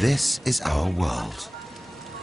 This is our world.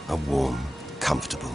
A warm, comfortable,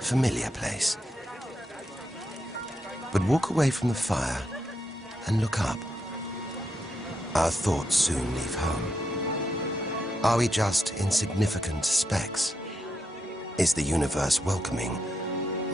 familiar place. But walk away from the fire and look up. Our thoughts soon leave home. Are we just insignificant specks? Is the universe welcoming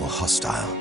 or hostile?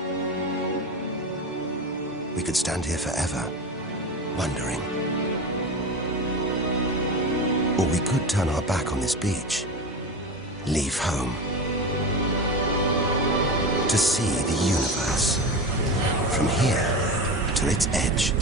We could stand here forever, wondering. Or we could turn our back on this beach, leave home, to see the universe, from here to its edge,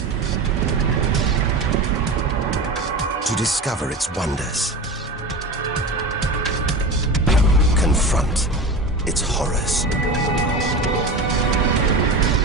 to discover its wonders, confront its horrors.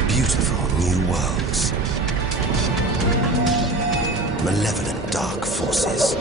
Beautiful new worlds, malevolent dark forces.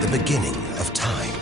The beginning of time.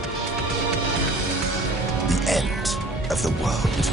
The end of the world.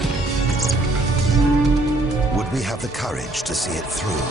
Would we have the courage to see it through?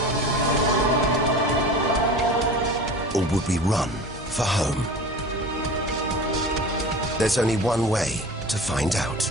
Or would we run for home? There's only one way to find out.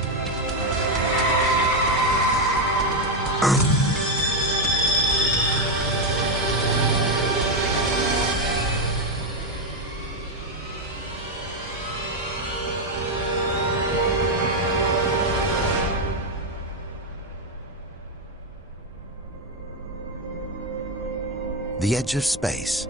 The edge of space.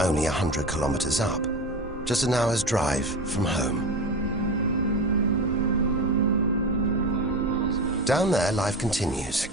Only 100 kilometers up, just an hour's drive from home. Down there, life continues.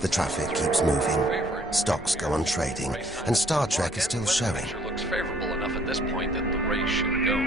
The traffic keeps moving, stocks go on trading, and Star Trek is still showing. Looks favorable enough at this point that the race should go.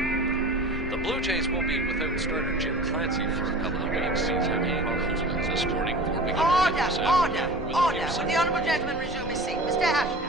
The Blue Jays will be without starter Jim Clancy for a couple of weeks. He's having problems this morning for beginning. Order! Will the honourable gentleman resume his seat? Mr. Ashton.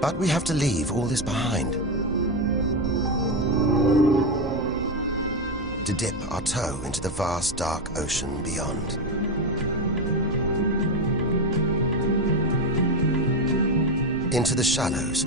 But we have to leave all this behind. To dip our toe into the vast, dark ocean beyond. Into the shallows.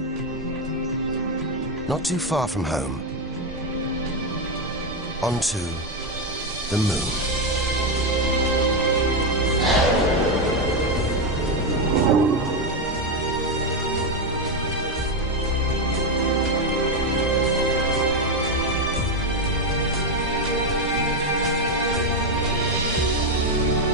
Not too far from home. Onto the moon.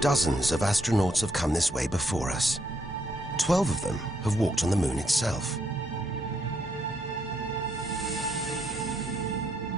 Dozens of astronauts have come this way before us. 12 of them have walked on the moon itself.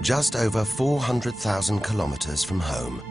Just over 400,000 kilometers from home,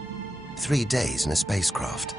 3 days in a spacecraft.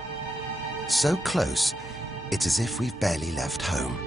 So close, it's as if we've barely left home.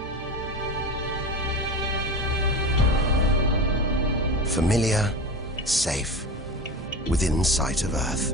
Familiar, safe, within sight of Earth.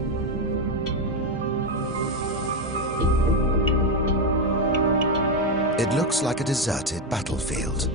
It looks like a deserted battlefield,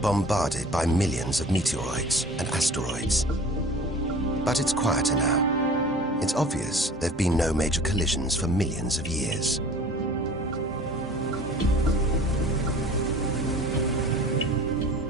bombarded by millions of meteoroids and asteroids. But it's quieter now. It's obvious there have been no major collisions for millions of years.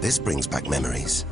This brings back memories.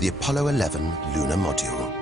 The Apollo 11 lunar module.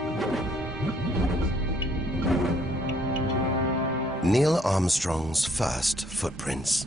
Neil Armstrong's first footprints.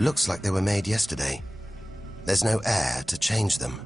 Looks like they were made yesterday. There's no air to change them.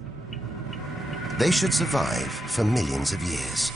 They should survive for millions of years.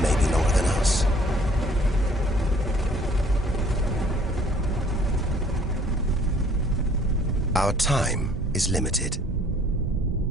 Maybe longer than us. Our time is limited.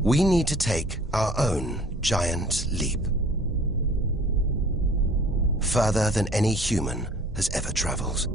We need to take our own giant leap. Further than any human has ever traveled.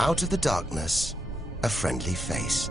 Out of the darkness, a friendly face.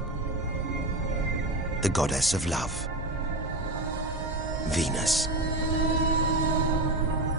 The goddess of love. Venus.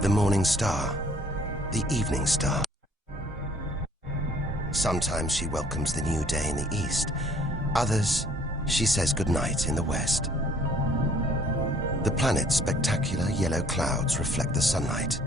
The morning star. The evening star. Sometimes she welcomes the new day in the east, Others, she says goodnight in the west. The planet's spectacular yellow clouds reflect the sunlight.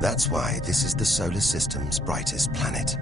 That's why this is the solar system's brightest planet.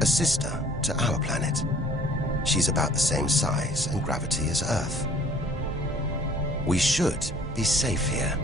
A sister to our planet. She's about the same size and gravity as Earth. We should be safe here.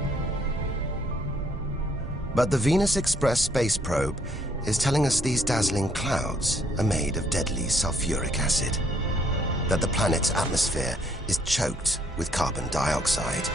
But the Venus Express space probe is telling us these dazzling clouds are made of deadly sulfuric acid, that the planet's atmosphere is choked with carbon dioxide.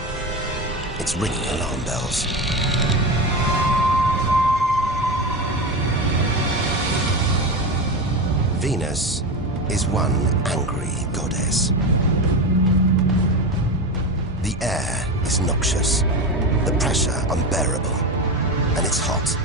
It's ringing alarm bells. Venus is one angry goddess. The air is noxious, the pressure unbearable, and it's hot,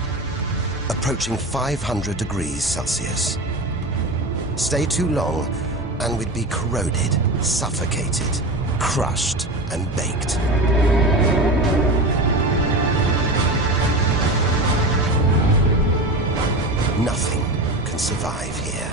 approaching 500 degrees Celsius. Stay too long, and we'd be corroded, suffocated, crushed, and baked. Nothing can survive here.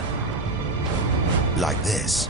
Like this.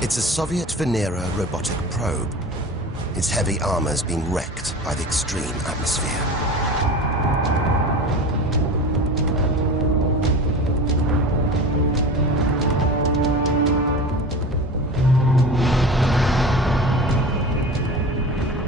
It's a Soviet Venera robotic probe. Its heavy armor's been wrecked by the extreme atmosphere.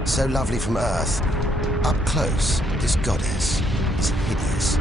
So lovely from Earth, up close, this goddess is hideous.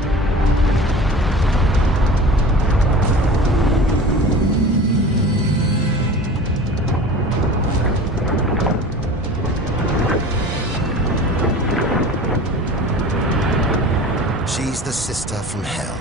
She's the sister from hell,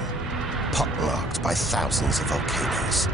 pockmarked by thousands of volcanoes.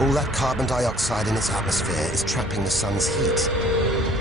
All that carbon dioxide in its atmosphere is trapping the sun's heat.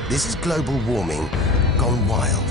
This is global warming gone wild.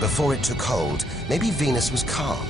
Before it took hold, maybe Venus was calm,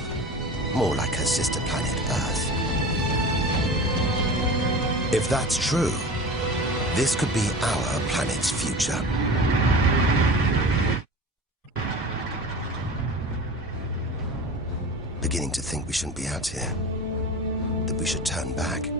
more like her sister planet Earth. If that's true, this could be our planet's future. Beginning to think we shouldn't be out here, that we should turn back.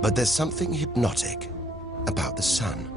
But there's something hypnotic about the sun.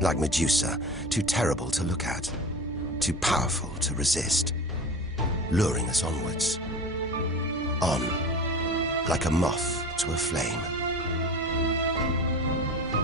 Like Medusa, too terrible to look at, too powerful to resist, luring us onwards. On, like a moth to a flame.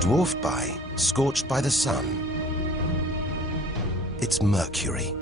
Dwarfed by, scorched by the sun, it's Mercury.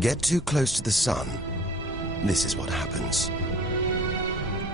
Get too close to the sun, this is what happens.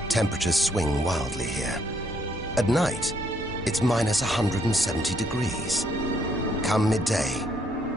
Temperatures swing wildly here. At night, it's minus 170 degrees. Come midday,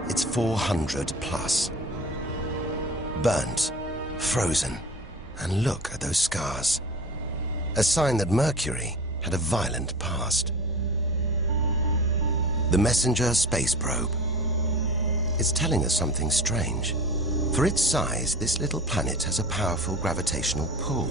it's 400 plus. Burnt, frozen, and look at those scars. A sign that Mercury had a violent past. The Messenger space probe. It's telling us something strange. For its size, this little planet has a powerful gravitational pull.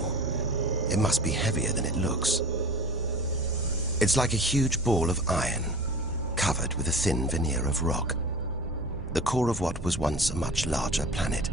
It must be heavier than it looks. It's like a huge ball of iron, covered with a thin veneer of rock, the core of what was once a much larger planet.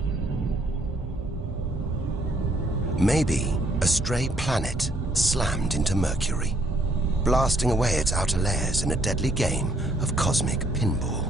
Maybe a stray planet slammed into Mercury, blasting away its outer layers in a deadly game of cosmic pinball.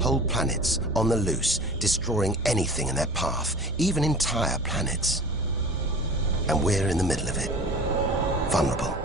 Whole planets on the loose, destroying anything in their path, even entire planets. And we're in the middle of it. Vulnerable,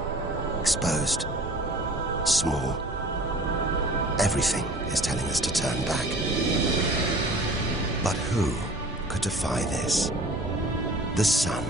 exposed, small. Everything is telling us to turn back. But who could defy this? The sun,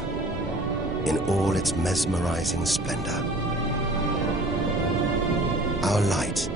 in all its mesmerizing splendor. Our light,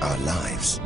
our lives.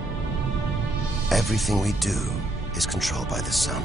Everything we do is controlled by the sun,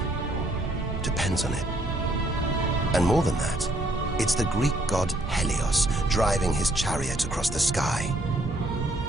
depends on it. And more than that, it's the Greek god Helios driving his chariot across the sky.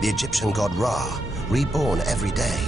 The Egyptian god Ra, reborn every day.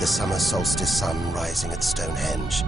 The summer solstice sun rising at Stonehenge.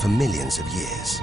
For millions of years,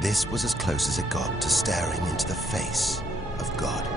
this was as close as it got to staring into the face of God.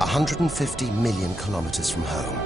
150 million kilometers from home,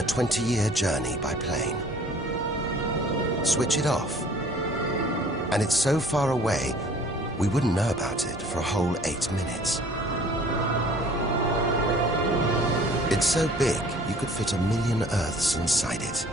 a 20-year journey by plane. Switch it off, and it's so far away, we wouldn't know about it for a whole 8 minutes. It's so big, you could fit 1 million Earths inside it.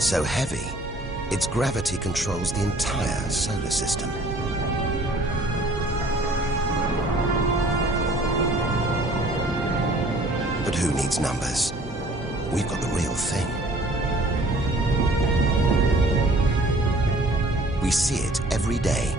So heavy, its gravity controls the entire solar system. But who needs numbers? We've got the real thing. We see it every day,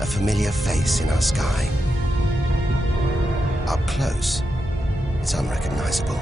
a familiar face in our sky. Up close, it's unrecognizable.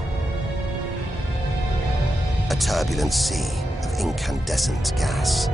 A turbulent sea of incandescent gas.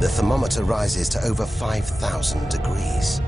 The thermometer rises to over 5,000 degrees.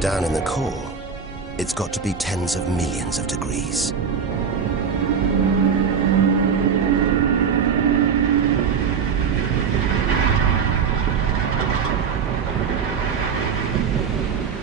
Down in the core, it's got to be tens of millions of degrees.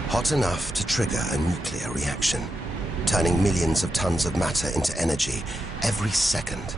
Hot enough to trigger a nuclear reaction, turning millions of tons of matter into energy every second.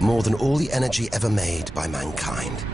More than all the energy ever made by mankind.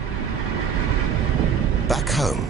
Back home,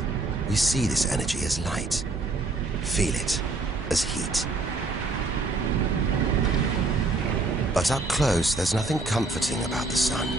we see this energy as light, feel it as heat. But up close, there's nothing comforting about the sun.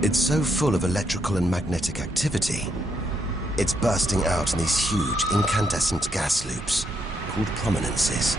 It's so full of electrical and magnetic activity, it's bursting out in these huge incandescent gas loops called prominences.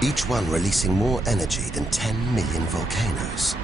Each one releasing more energy than 10 million volcanoes.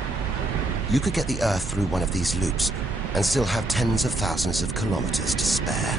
You could get the Earth through one of these loops and still have tens of thousands of kilometers to spare.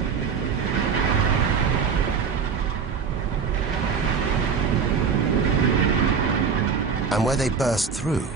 And where they burst through,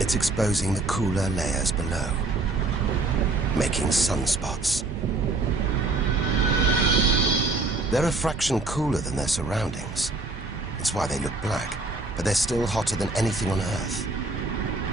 it's exposing the cooler layers below, making sunspots. They're a fraction cooler than their surroundings. It's why they look black, but they're still hotter than anything on Earth.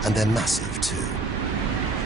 And they're massive, too.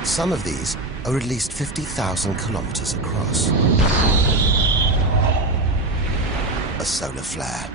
Some of these are at least 50,000 kilometers across. A solar flare.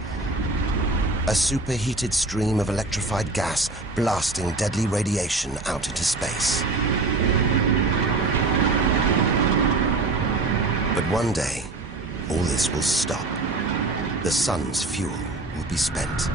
A superheated stream of electrified gas blasting deadly radiation out into space. But one day, all this will stop. The sun's fuel will be spent.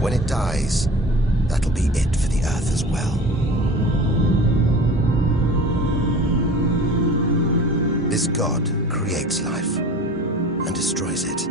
When it dies, that'll be it for the Earth as well. This God creates life and destroys it,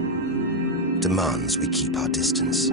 demands we keep our distance.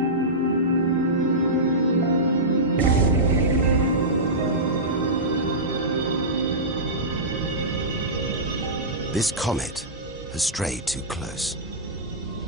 This comet has strayed too close.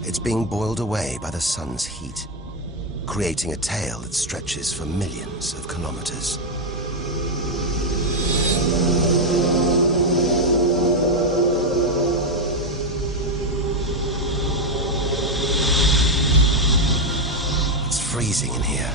It's being boiled away by the sun's heat, creating a tail that stretches for millions of kilometers. It's freezing in here.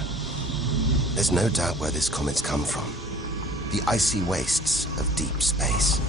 There's no doubt where this comet's come from. The icy wastes of deep space.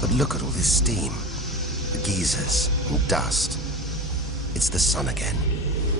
But look at all this steam, the geysers and dust. It's the sun again,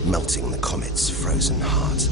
melting the comet's frozen heart.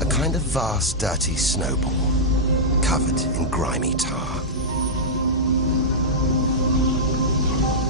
A kind of vast, dirty snowball, covered in grimy tar.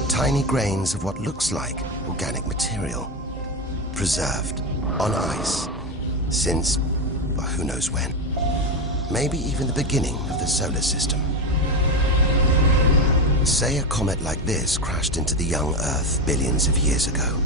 Tiny grains of what looks like organic material, preserved on ice since, well, who knows when. Maybe even the beginning of the solar system. Say a comet like this crashed into the young Earth billions of years ago.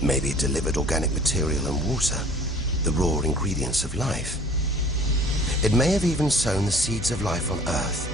Maybe it delivered organic material and water, the raw ingredients of life. It may have even sown the seeds of life on Earth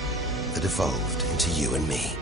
that evolved into you and me.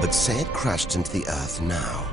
But say it crashed into the Earth now.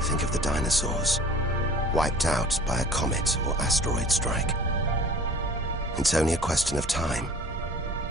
Think of the dinosaurs, wiped out by a comet or asteroid strike. It's only a question of time.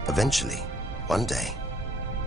Eventually, one day,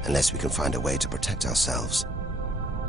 unless we can find a way to protect ourselves,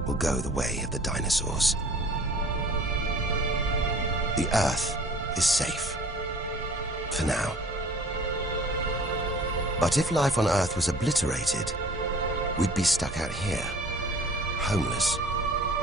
we'll go the way of the dinosaurs. The Earth is safe. For now. But if life on Earth was obliterated, we'd be stuck out here, homeless,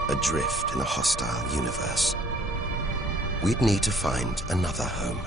adrift in a hostile universe. We'd need to find another home.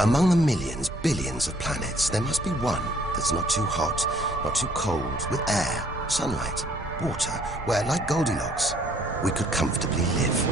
Among the millions, billions of planets, there must be one that's not too hot, not too cold, with air, sunlight, water, where, like Goldilocks, we could comfortably live.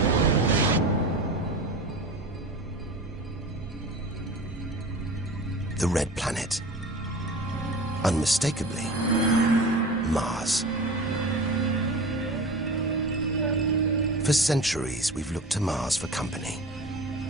The red planet. Unmistakably, Mars. For centuries, we've looked to Mars for company,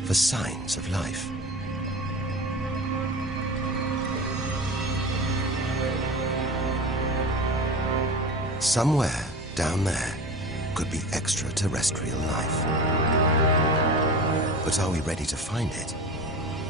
for signs of life. Somewhere down there could be extraterrestrial life. But are we ready to find it?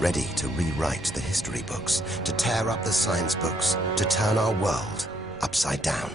Ready to rewrite the history books, to tear up the science books, to turn our world upside down?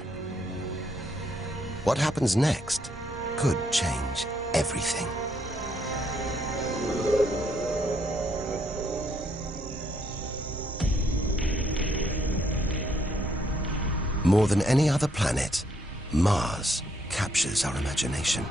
What happens next could change everything. More than any other planet, Mars captures our imagination.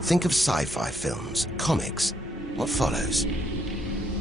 Think of sci-fi films, comics. What follows?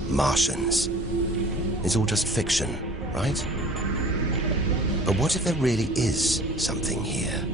Martians. It's all just fiction, right? But what if there really is something here?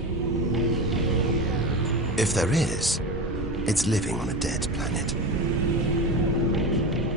If there is, it's living on a dead planet.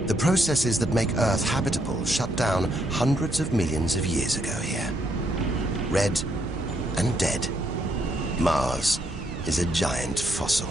The processes that make Earth habitable shut down hundreds of millions of years ago here. Red and dead. Mars is a giant fossil.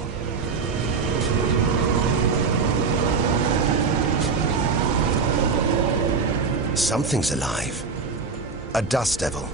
Something's alive. A dust devil.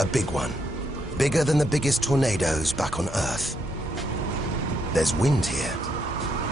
A big one. Bigger than the biggest tornadoes back on Earth. There's wind here.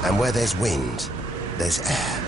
And where there's wind, there's air.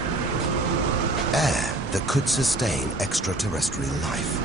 Air that could sustain extraterrestrial life.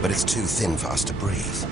But it's too thin for us to breathe,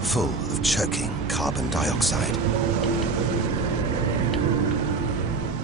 full of choking carbon dioxide.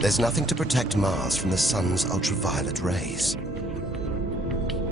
There's nothing to protect Mars from the sun's ultraviolet rays.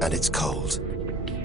And it's cold,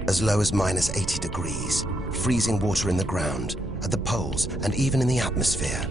as low as -80 degrees, freezing water in the ground, at the poles, and even in the atmosphere,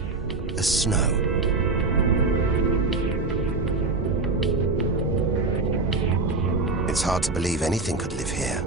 as snow. It's hard to believe anything could live here.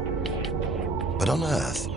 But on Earth,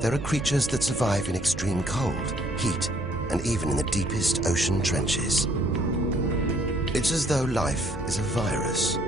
there are creatures that survive in extreme cold, heat, and even in the deepest ocean trenches. It's as though life is a virus.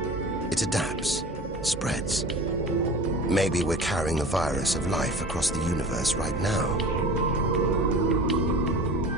It adapts, spreads. Maybe we're carrying the virus of life across the universe right now.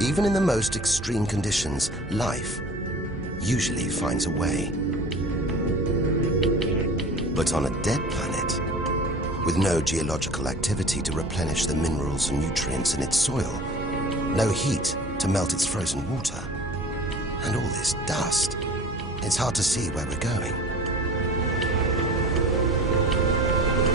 Even in the most extreme conditions, life usually finds a way. But on a dead planet, with no geological activity to replenish the minerals and nutrients in its soil, no heat to melt its frozen water, and all this dust, it's hard to see where we're going.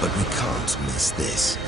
But we can't miss this.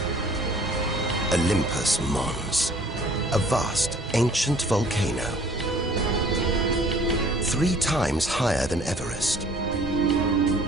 Olympus Mons. A vast, ancient volcano. 3 times higher than Everest.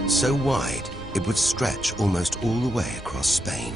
So wide, it would stretch almost all the way across Spain.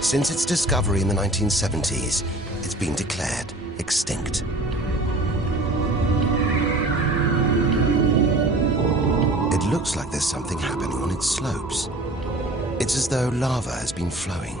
Since its discovery in the 1970s, it's been declared extinct. It looks like there's something happening on its slopes. It's as though lava has been flowing.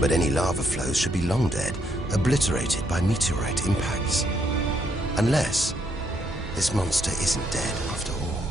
But any lava flows should be long dead, obliterated by meteorite impacts. Unless this monster isn't dead after all.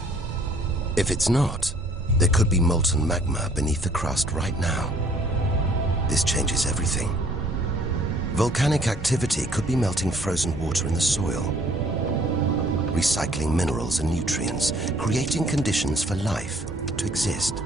If it's not, there could be molten magma beneath the crust right now. This changes everything. Volcanic activity could be melting frozen water in the soil. recycling minerals and nutrients, creating conditions for life to exist.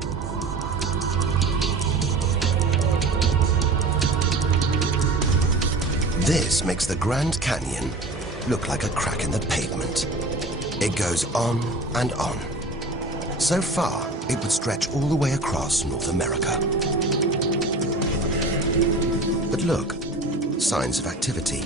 This makes the Grand Canyon look like a crack in the pavement. It goes on and on. So far, it would stretch all the way across North America. But look, signs of activity,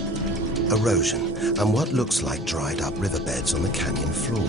erosion, and what looks like dried up riverbeds on the canyon floor.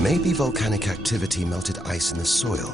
Maybe volcanic activity melted ice in the soil,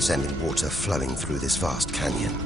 sending water flowing through this vast canyon.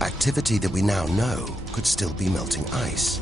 Activity that we now know could still be melting ice,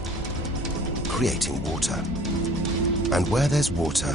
creating water. And where there's water,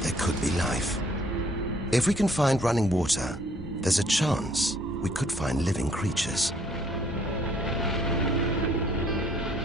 there could be life. If we can find running water, there's a chance we could find living creatures.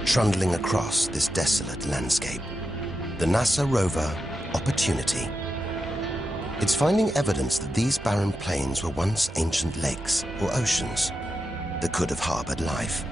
Trundling across this desolate landscape, the NASA rover Opportunity. It's finding evidence that these barren plains were once ancient lakes or oceans that could have harbored life.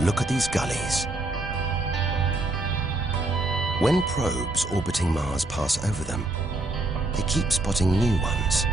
Look at these gullies. When probes orbiting Mars pass over them, they keep spotting new ones.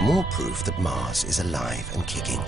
More proof that Mars is alive and kicking.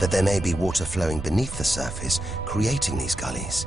That there may be water flowing beneath the surface, creating these gullies.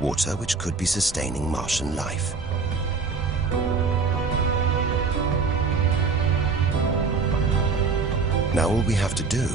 Water which could be sustaining Martian life. Now all we have to do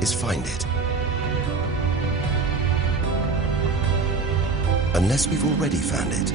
is find it. Unless we've already found it.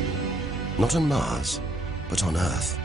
Not on Mars, but on Earth.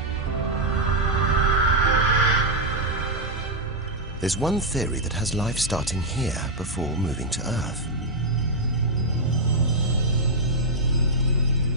There's one theory that has life starting here before moving to Earth.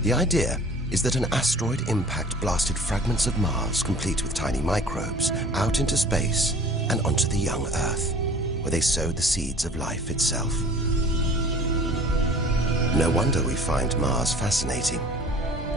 The idea is that an asteroid impact blasted fragments of Mars, complete with tiny microbes, out into space and onto the young Earth, where they sowed the seeds of life itself. No wonder we find Mars fascinating.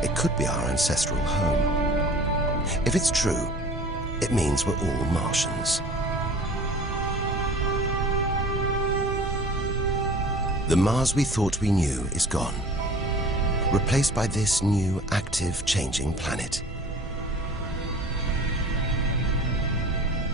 It could be our ancestral home. If it's true, it means we're all Martians. The Mars we thought we knew is gone, replaced by this new, active, changing planet.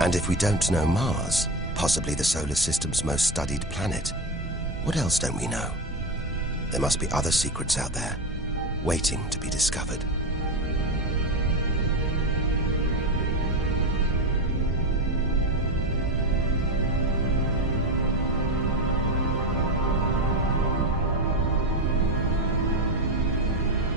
And if we don't know Mars, possibly the solar system's most studied planet, what else don't we know? There must be other secrets out there, waiting to be discovered.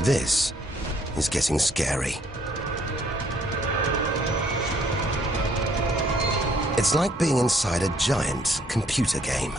This is getting scary. It's like being inside a giant computer game.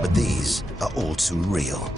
But these are all too real.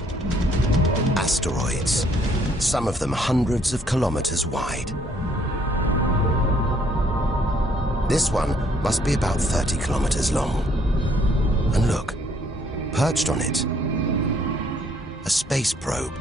Asteroids, some of them hundreds of kilometers wide. This one must be about 30 kilometers long. And look, perched on it, a space probe.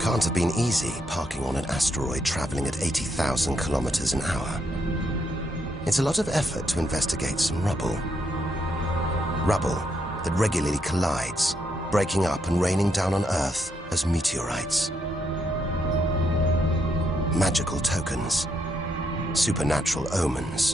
Can't have been easy parking on an asteroid traveling at 80,000 kilometers an hour. It's a lot of effort to investigate some rubble. Rubble that regularly collides, breaking up and raining down on Earth as meteorites. Magical tokens, supernatural omens,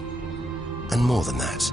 and more than that.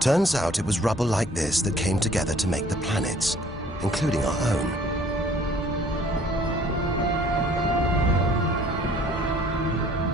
Turns out it was rubble like this that came together to make the planets, including our own.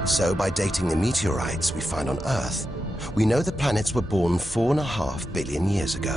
So by dating the meteorites we find on Earth, we know the planets were born 4.5 billion years ago.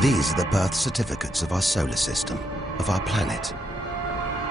These are the birth certificates of our solar system, of our planet.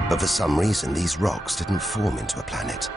But for some reason, these rocks didn't form into a planet.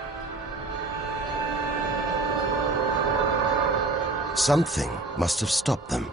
Something must have stopped them.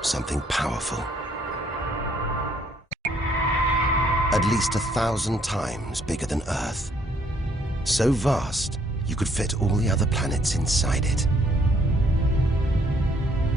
Something powerful. At least 1,000 times bigger than Earth. So vast, you could fit all the other planets inside it.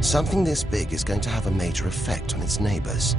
Something this big is going to have a major effect on its neighbors.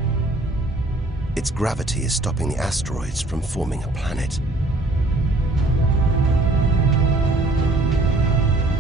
Its gravity is stopping the asteroids from forming a planet.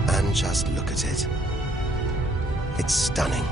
And just look at it. It's stunning.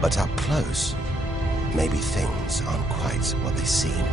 But up close, maybe things aren't quite what they seem.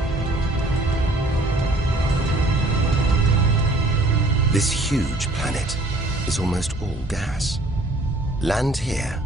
This huge planet is almost all gas. Land here,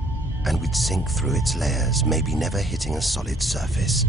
and we'd sink through its layers, maybe never hitting a solid surface.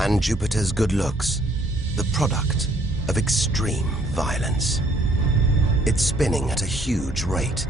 And Jupiter's good looks, the product of extreme violence. It's spinning at a huge rate,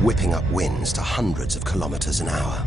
whipping up winds to hundreds of kilometers an hour,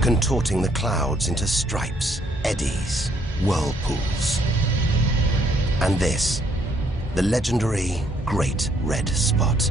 contorting the clouds into stripes, eddies, whirlpools. And this, the legendary Great Red Spot.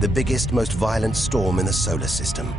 The biggest, most violent storm in the solar system.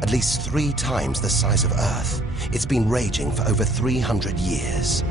At least 3 times the size of Earth. It's been raging for over 300 years.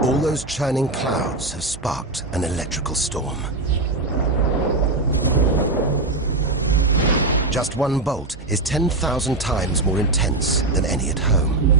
All those churning clouds have sparked an electrical storm. Just one bolt is 10,000 times more intense than any at home.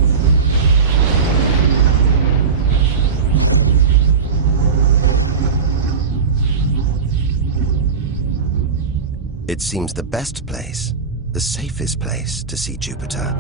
It seems the best place, the safest place to see Jupiter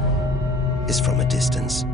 is from a distance.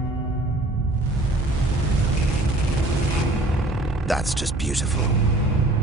That's just beautiful,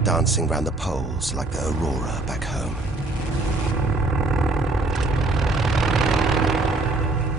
dancing round the poles like the aurora back home.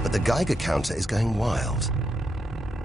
But the Geiger counter is going wild.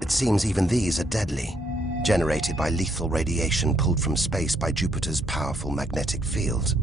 It seems even these are deadly, generated by lethal radiation pulled from space by Jupiter's powerful magnetic field.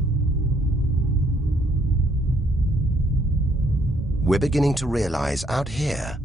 We're beginning to realize out here,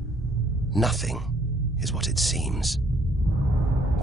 nothing is what it seems.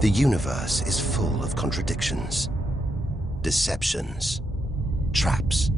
The universe is full of contradictions, deceptions, traps.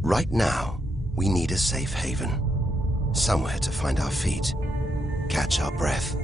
Right now, we need a safe haven, somewhere to find our feet, catch our breath.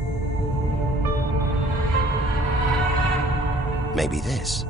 Maybe this,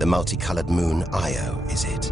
the multicolored moon Io, is it?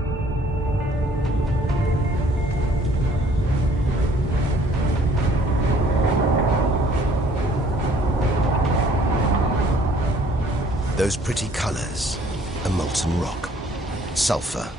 Those pretty colors, a molten rock, sulfur,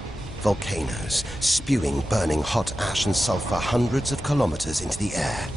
volcanoes, spewing burning hot ash and sulfur hundreds of kilometers into the air.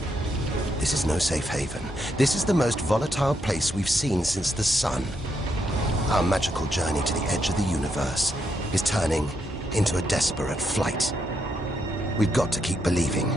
This is no safe haven. This is the most volatile place we've seen since the sun. Our magical journey to the edge of the universe is turning into a desperate flight. We've got to keep believing,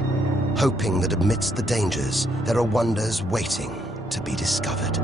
hoping that amidst the dangers, there are wonders waiting to be discovered.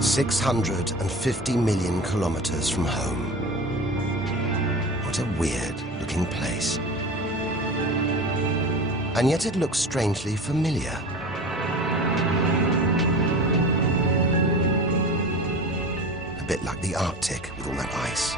$650 million kilometers from home. What a weird-looking place. And yet it looks strangely familiar. A bit like the Arctic with all that ice,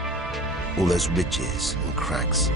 all those ridges and cracks.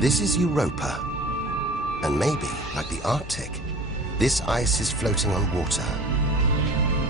This is Europa, and maybe, like the Arctic, this ice is floating on water,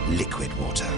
liquid water.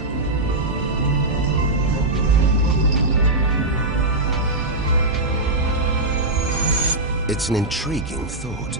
It's an intriguing thought.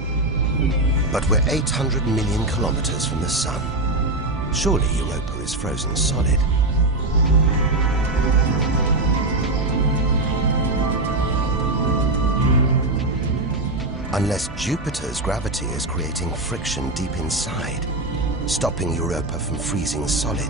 But we're 800 million kilometers from the sun. Surely Europa is frozen solid. Unless Jupiter's gravity is creating friction deep inside, stopping Europa from freezing solid,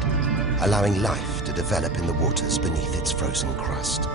allowing life to develop in the waters beneath its frozen crust.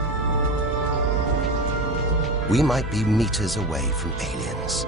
We might be meters away from aliens.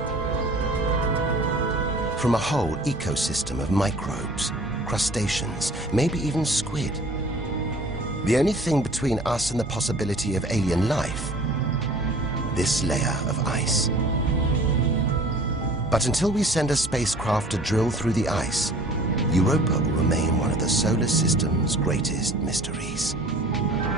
from a whole ecosystem of microbes, crustaceans, maybe even squid. The only thing between us and the possibility of alien life, this layer of ice. But until we send a spacecraft to drill through the ice, Europa will remain one of the solar system's greatest mysteries.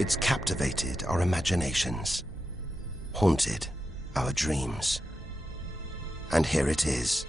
It's captivated our imaginations, haunted our dreams. And here it is,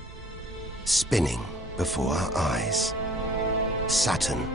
spinning before our eyes. Saturn,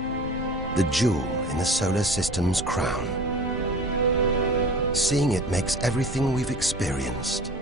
the jewel in the solar system's crown. Seeing it makes everything we've experienced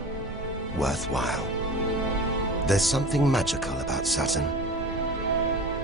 worthwhile. There's something magical about Saturn.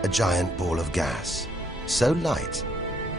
A giant ball of gas, so light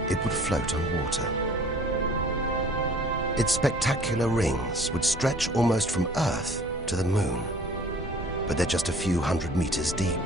it would float on water. Its spectacular rings would stretch almost from Earth to the Moon, but they're just a few hundred meters deep.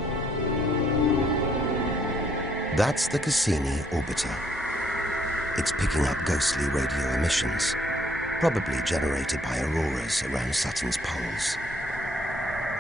That's the Cassini orbiter. It's picking up ghostly radio emissions, probably generated by auroras around Saturn's poles.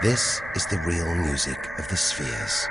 This is the real music of the spheres.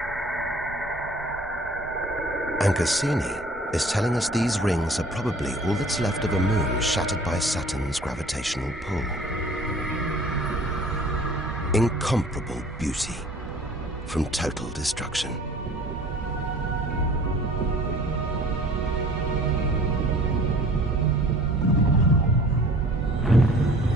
And Cassini is telling us these rings are probably all that's left of a moon shattered by Saturn's gravitational pull. Incomparable beauty from total destruction.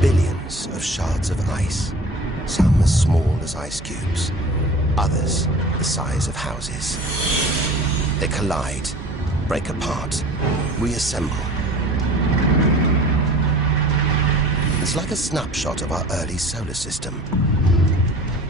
Billions of shards of ice, some as small as ice cubes, others the size of houses. They collide, break apart, reassemble. It's like a snapshot of our early solar system,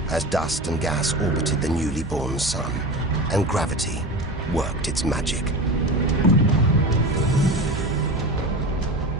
as dust and gas orbited the newly born sun, and gravity worked its magic,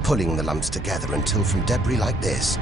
pulling the lumps together until from debris like this,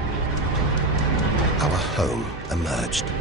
our home emerged.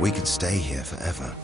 We could stay here forever,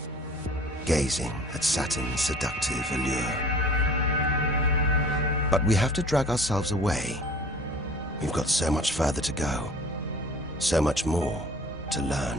gazing at Saturn's seductive allure. But we have to drag ourselves away. We've got so much further to go, so much more to learn.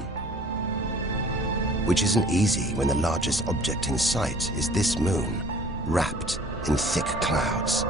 Which isn't easy when the largest object in sight is this moon, wrapped in thick clouds.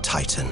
Titan.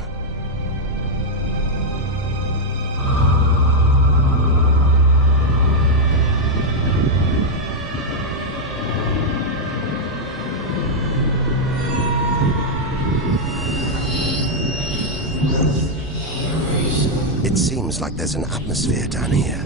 It seems like there's an atmosphere down here.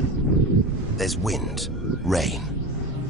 There's wind, rain,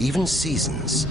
even seasons.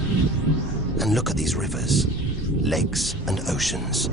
And look at these rivers, lakes and oceans.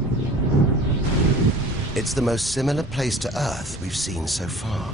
It's the most similar place to Earth we've seen so far.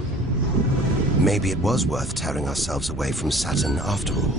Maybe it was worth tearing ourselves away from Saturn after all.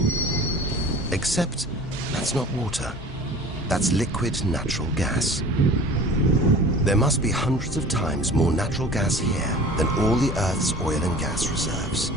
Except that's not water. That's liquid natural gas. There must be hundreds of times more natural gas here than all the Earth's oil and gas reserves.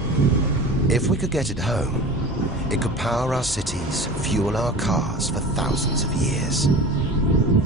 If we could get it home, it could power our cities, fuel our cars for thousands of years.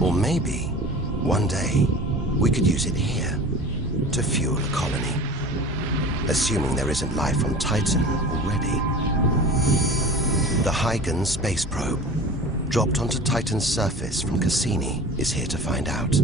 Or maybe, one day, we could use it here to fuel a colony. Assuming there isn't life on Titan already. The Huygens space probe, dropped onto Titan's surface from Cassini, is here to find out.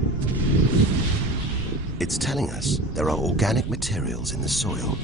It's telling us there are organic materials in the soil,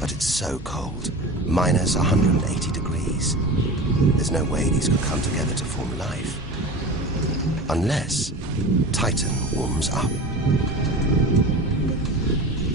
but it's so cold, minus 180 degrees. There's no way these could come together to form life. Unless Titan warms up.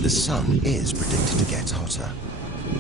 The sun is predicted to get hotter.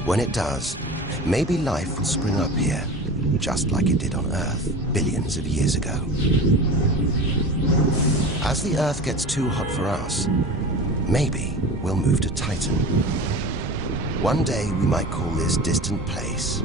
When it does, maybe life will spring up here, just like it did on Earth billions of years ago. As the Earth gets too hot for us, maybe we'll move to Titan. One day we might call this distant place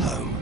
home.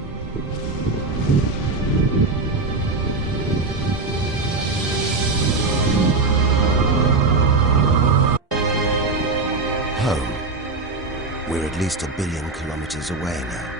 Home. We're at least 1 billion kilometers away now.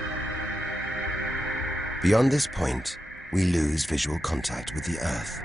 Beyond this point, we lose visual contact with the Earth.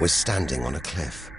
We're standing on a cliff,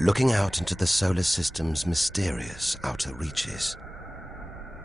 looking out into the solar system's mysterious outer reaches.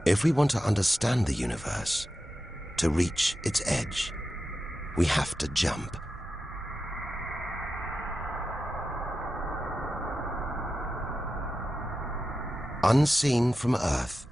If we want to understand the universe, to reach its edge, we have to jump. Unseen from Earth,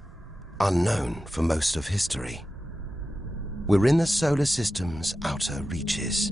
unknown for most of history, we're in the solar system's outer reaches.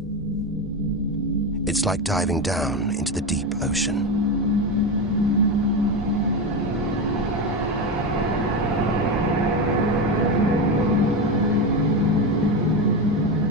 It's like diving down into the deep ocean.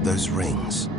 Those rings.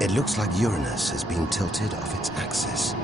It looks like Uranus has been tilted off its axis,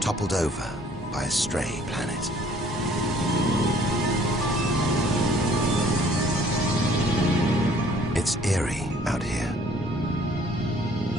toppled over by a stray planet. It's eerie out here.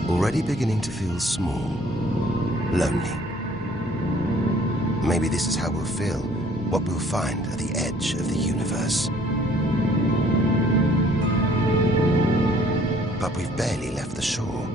Already beginning to feel small, lonely. Maybe this is how we'll feel, what we'll find at the edge of the universe. But we've barely left the shore.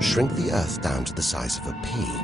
Shrink the Earth down to the size of a pea.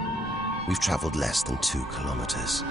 We've traveled less than 2 kilometers.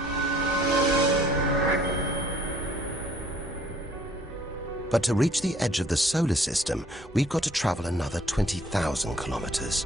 But to reach the edge of the solar system, we've got to travel another 20,000 kilometers.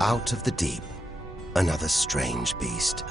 Out of the deep, another strange beast.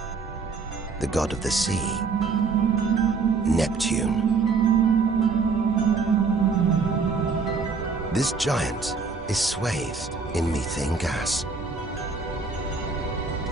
The god of the sea, Neptune. This giant is swathed in methane gas.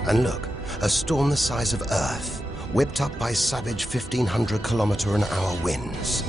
And look, a storm the size of Earth, whipped up by savage 1,500-kilometer-an-hour winds.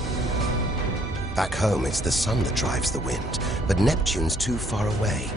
Back home, it's the sun that drives the wind, but Neptune's too far away.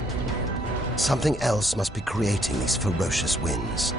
Something else must be creating these ferocious winds,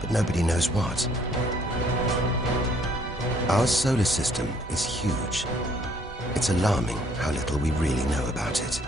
but nobody knows what. Our solar system is huge. It's alarming how little we really know about it.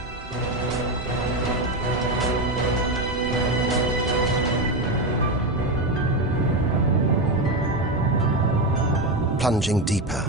Plunging deeper,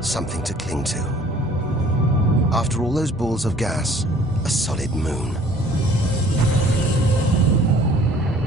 something to cling to. After all those balls of gas, a solid moon.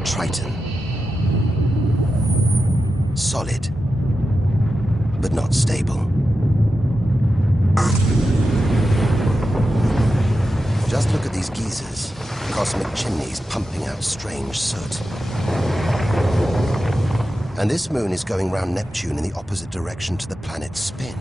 Triton. Solid, but not stable. Just look at these geysers, cosmic chimneys pumping out strange soot. And this moon is going round Neptune in the opposite direction to the planet's spin.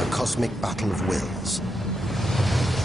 A cosmic battle of wills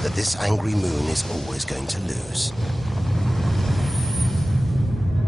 that this angry moon is always going to lose.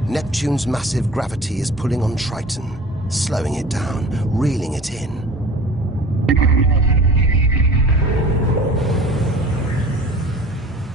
Neptune's massive gravity is pulling on Triton, slowing it down, reeling it in.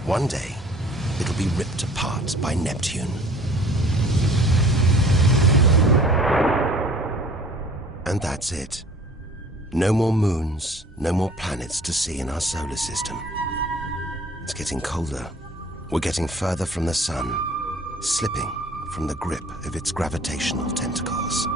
One day, it'll be ripped apart by Neptune. And that's it. No more moons, no more planets to see in our solar system. It's getting colder. We're getting further from the sun, slipping from the grip of its gravitational tentacles.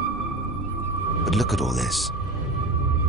But look at all this.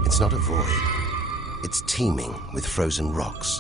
It's not a void. It's teeming with frozen rocks,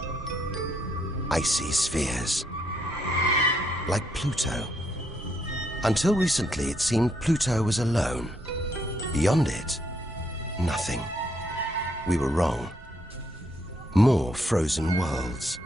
icy spheres, like Pluto. Until recently, it seemed Pluto was alone. Beyond it, nothing. We were wrong. More frozen worlds.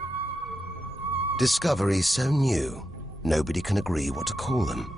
Discoveries so new, nobody can agree what to call them.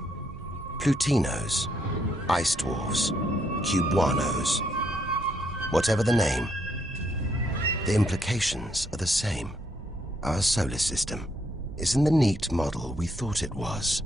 Plutinos, ice dwarfs, cubanos. Whatever the name, the implications are the same. Our solar system isn't the neat model we thought it was.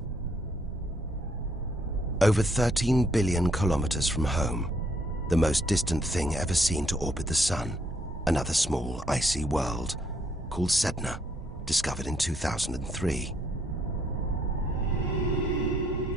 Over 13 billion kilometers from home, the most distant thing ever seen to orbit the sun, another small icy world called Sedna. discovered in 2003.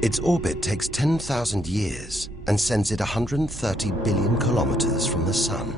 Its orbit takes 10,000 years and sends it 130 billion kilometers from the Sun.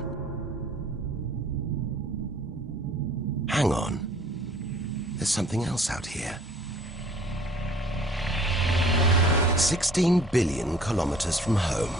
Hang on. There's something else out here. 16 billion kilometers from home,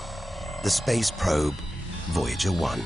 the space probe Voyager 1.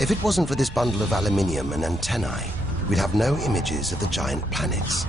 If it wasn't for this bundle of aluminium and antennae, we'd have no images of the giant planets,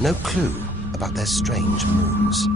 no clue about their strange moons.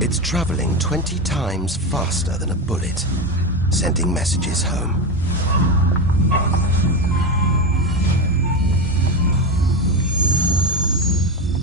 It's traveling 20 times faster than a bullet, sending messages home.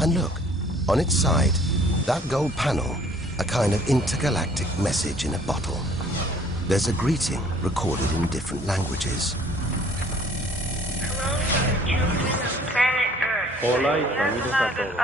And look, on its side, that gold panel, a kind of intergalactic message in a bottle. There's a greeting recorded in different languages. Hola y saludos a todos.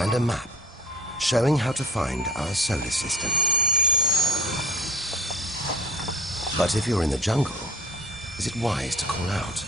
And a map showing how to find our solar system. But if you're in the jungle, is it wise to call out?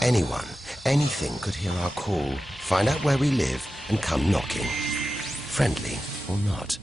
Anyone, anything could hear our call, find out where we live, and come knocking. Friendly or not.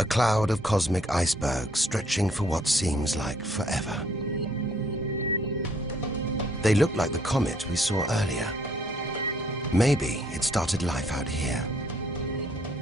A cloud of cosmic icebergs stretching for what seems like forever. They look like the comet we saw earlier. Maybe it started life out here,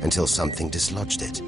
until something dislodged it,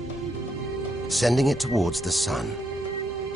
sending it towards the Sun,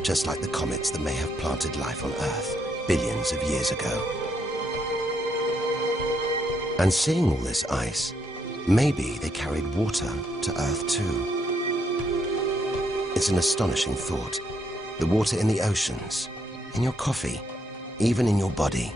just like the comets that may have planted life on Earth billions of years ago. And seeing all this ice, maybe they carried water to Earth too. It's an astonishing thought. The water in the oceans, in your coffee, even in your body,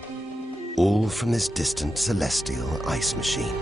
all from this distant celestial ice machine.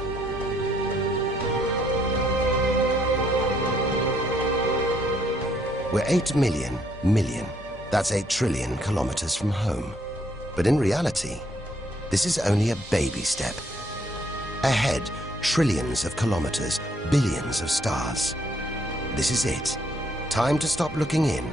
We're 8 million, that's 8 trillion kilometers from home. But in reality, this is only a baby step. Ahead, trillions of kilometers, billions of stars. This is it. Time to stop looking in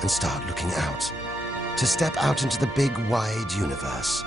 and start looking out. To step out into the big, wide universe.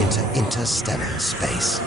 Into interstellar space.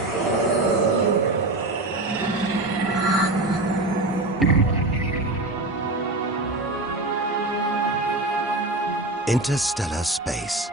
Interstellar space.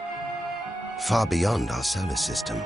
Far beyond our solar system.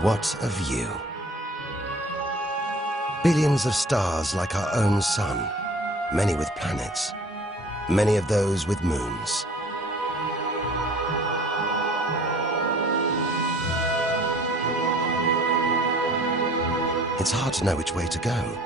What a view. Billions of stars like our own sun, many with planets, many of those with moons. It's hard to know which way to go.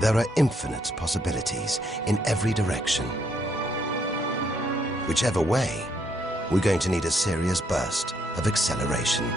There are infinite possibilities in every direction. Whichever way, we're going to need a serious burst of acceleration.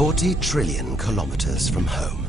$40 trillion kilometers from home.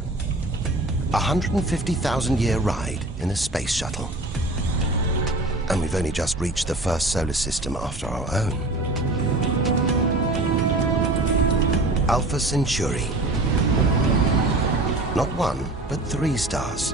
150,000-year ride in a space shuttle. And we've only just reached the first solar system after our own. Alpha Centauri. Not one, but 3 stars.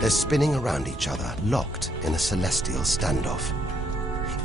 They're spinning around each other, locked in a celestial standoff.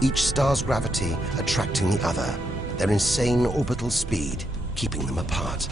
Each star's gravity attracting the other, their insane orbital speed keeping them apart.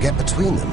Get between them,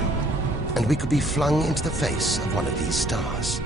and we could be flung into the face of one of these stars.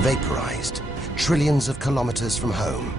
Vaporized, trillions of kilometers from home.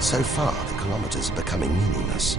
So far, the kilometers are becoming meaningless.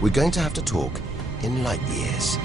We're going to have to talk in light years.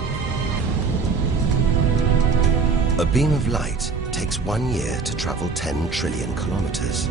A beam of light takes 1 year to travel 10 trillion kilometers.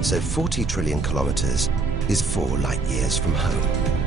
So 40 trillion kilometers is 4 light years from home.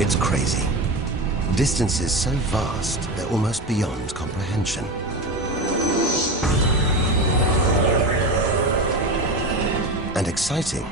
It's crazy. Distances so vast, they're almost beyond comprehension. And exciting.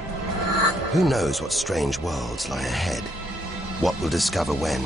Who knows what strange worlds lie ahead? What we'll discover when,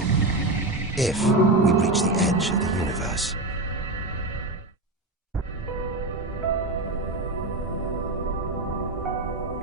if we reach the edge of the universe.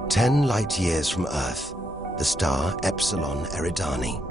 "10 light years from Earth, the star Epsilon Eridani.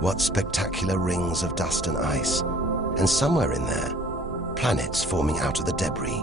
What spectacular rings of dust and ice, and somewhere in there, planets forming out of the debris,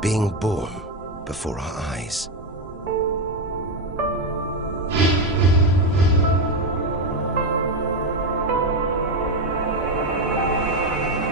being born before our eyes.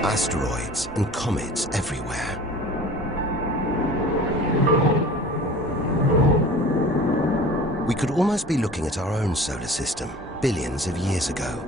Asteroids and comets everywhere. We could almost be looking at our own solar system, billions of years ago,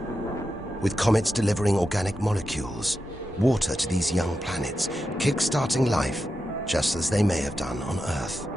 with comets delivering organic molecules, water to these young planets, kick-starting life, just as they may have done on Earth.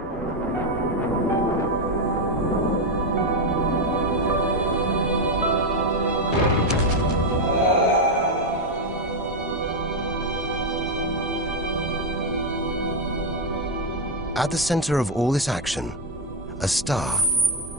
At the center of all this action, a star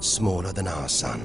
smaller than our sun.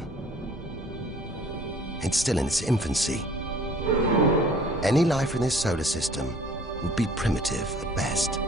It's still in its infancy. Any life in this solar system would be primitive at best.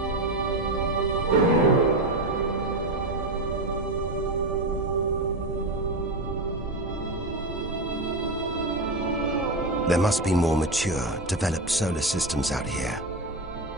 There must be more mature, developed solar systems out here.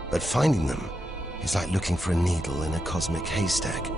But finding them is like looking for a needle in a cosmic haystack.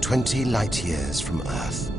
"20 light years from Earth.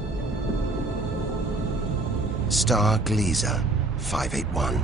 Star Gliese 581.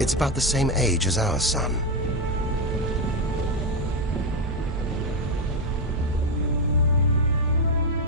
It's about the same age as our sun.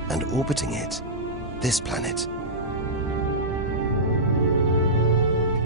And orbiting it, this planet.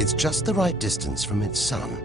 It's just the right distance from its sun.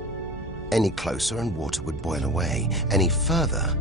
Any closer and water would boil away. Any further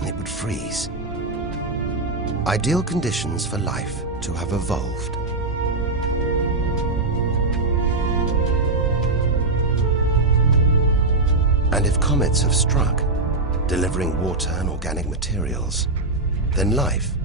and it would freeze. Ideal conditions for life to have evolved. And if comets have struck, delivering water and organic materials, then life,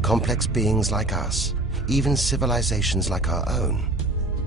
complex beings like us, even civilizations like our own,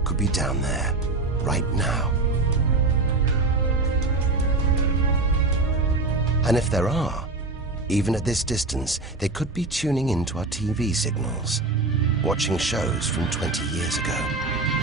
could be down there, right now. And if there are, even at this distance, they could be tuning into our TV signals, watching shows from 20 years ago.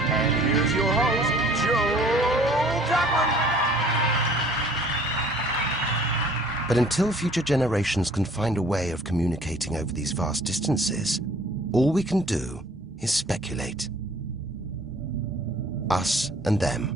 And here's your host, Joe Cochran. But until future generations can find a way of communicating over these vast distances, all we can do is speculate. Us and them,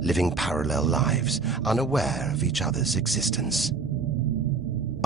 living parallel lives, unaware of each other's existence.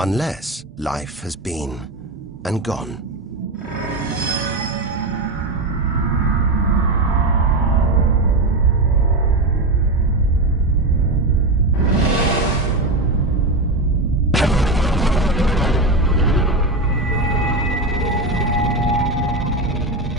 Unless life has been and gone.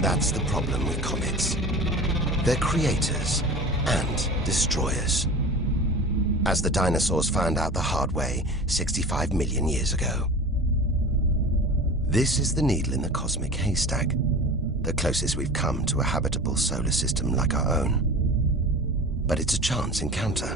That's the problem with comets. They're creators and destroyers. As the dinosaurs found out the hard way 65 million years ago. This is the needle in the cosmic haystack, the closest we've come to a habitable solar system like our own. But it's a chance encounter.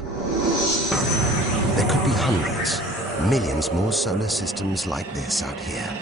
There could be hundreds, millions more solar systems like this out here.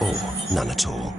Or none at all.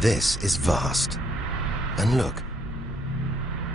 This is vast. And look,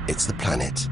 it's the planet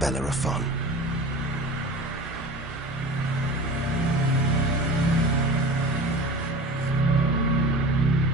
Bellerophon.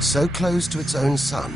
So close to its own sun,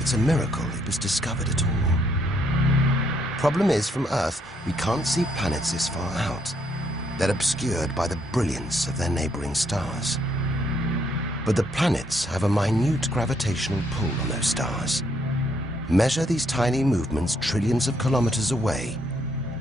it's a miracle it was discovered at all. Problem is, from Earth, we can't see planets this far out. They're obscured by the brilliance of their neighboring stars. But the planets have a minute gravitational pull on those stars. Measure these tiny movements trillions of kilometers away,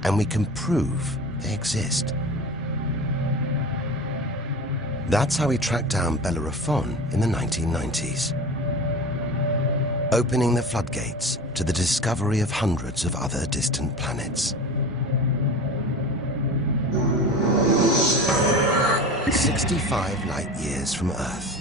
and we can prove they exist. That's how we tracked down Bellerophon in the 1990s, opening the floodgates to the discovery of hundreds of other distant planets. 65 light years from Earth.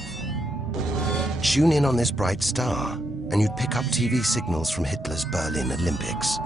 Tune in on this bright star, and you'd pick up TV signals from Hitler's Berlin Olympics.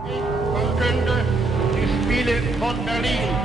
Verkünde die Spiele von Berlin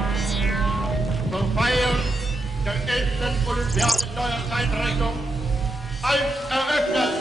zur Feier der 11. Olympiade neuer Zeitrechnung als eröffnet.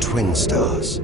Twin stars.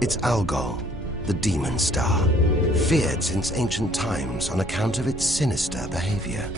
It's Algol, the demon star, feared since ancient times on account of its sinister behavior.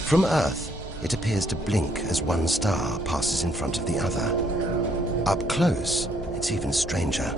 From Earth, it appears to blink as one star passes in front of the other. Up close, it's even stranger.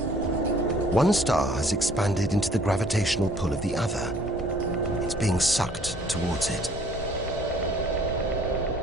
One star has expanded into the gravitational pull of the other. It's being sucked towards it.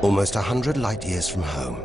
Almost 100 light years from home.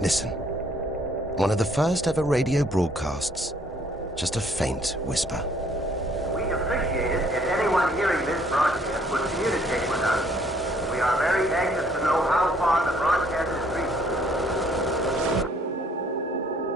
Listen. One of the first ever radio broadcasts. Just a faint whisper. We appreciate it if anyone hearing this broadcast would communicate with us. We are very anxious to know how far the broadcast is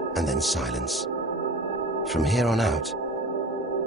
reached. And then silence. From here on out,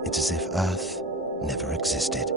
it's as if Earth never existed.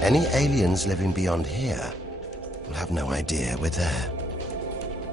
Any aliens living beyond here will have no idea we're there.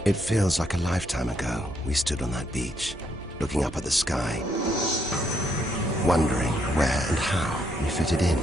It feels like a lifetime ago we stood on that beach, looking up at the sky, wondering where and how we fitted in.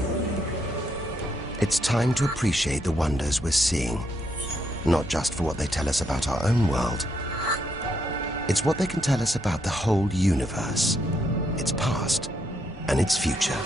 It's time to appreciate the wonders we're seeing, not just for what they tell us about our own world. It's what they can tell us about the whole universe, its past and its future.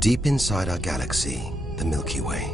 Deep inside our galaxy, the Milky Way,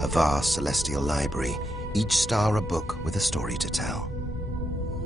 a vast celestial library, each star a book with a story to tell.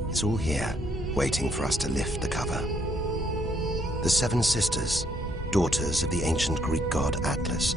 It's all here, waiting for us to lift the cover. The Seven Sisters, daughters of the ancient Greek god Atlas,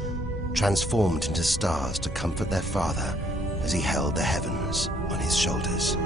transformed into stars to comfort their father as he held the heavens on his shoulders.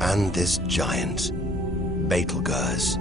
And this giant, Betelgeuse,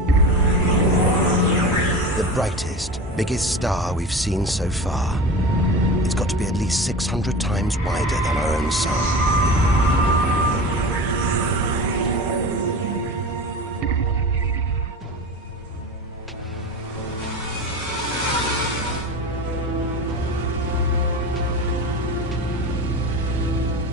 the brightest, biggest star we've seen so far. It's got to be at least 600 times wider than our own sun.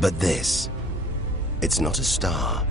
But this, it's not a star.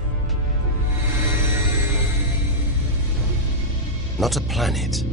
Not a planet.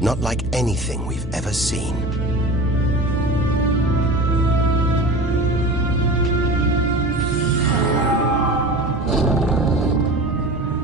Not like anything we've ever seen.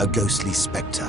A ghostly spectre,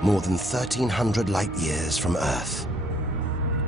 more than 1,300 light years from Earth.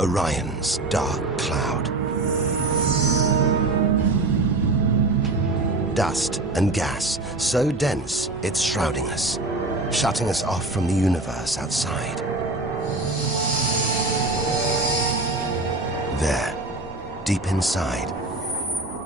Orion's dark cloud. Dust and gas, so dense it's shrouding us, shutting us off from the universe outside. There, deep inside,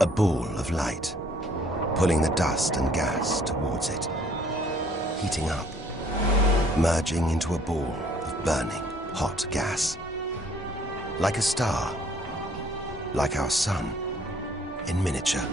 a ball of light, pulling the dust and gas towards it, heating up, merging into a ball of burning, hot gas. Like a star, like our sun, in miniature.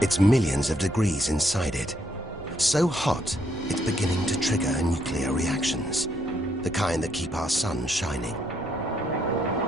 It's millions of degrees inside it. So hot, it's beginning to trigger nuclear reactions, the kind that keep our sun shining.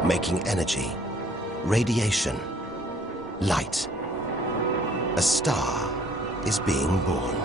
Making energy, radiation, light. A star is being born.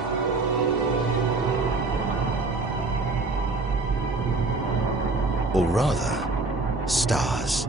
Or rather, stars.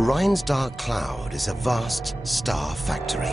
Orion's dark cloud is a vast star factory.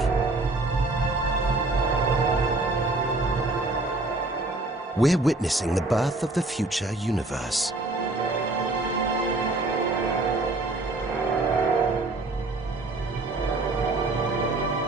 We're witnessing the birth of the future universe.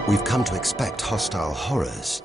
We've come to expect hostile horrors,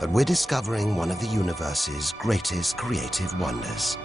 but we're discovering one of the universe's greatest creative wonders: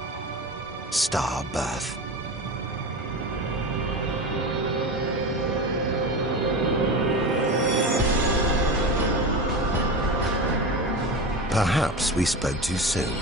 star birth. Perhaps we spoke too soon.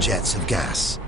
Jets of gas,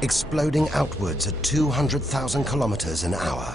exploding outwards at 200,000 kilometers an hour,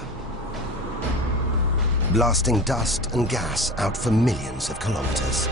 blasting dust and gas out for millions of kilometers.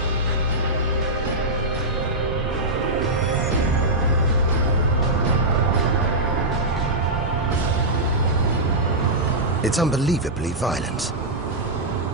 It's unbelievably violent,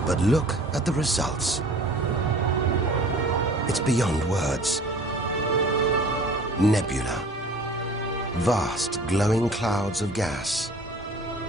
but look at the results. It's beyond words. Nebula. Vast glowing clouds of gas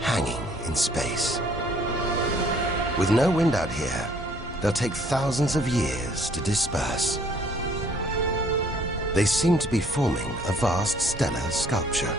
hanging in space. With no wind out here, they'll take thousands of years to disperse. They seem to be forming a vast stellar sculpture.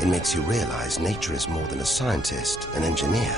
It makes you realize nature is more than a scientist, an engineer.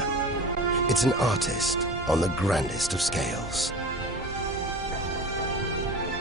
It's an artist on the grandest of scales.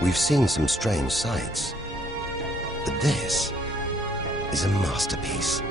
We've seen some strange sights, but this is a masterpiece.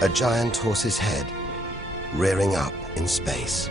A giant horse's head rearing up in space.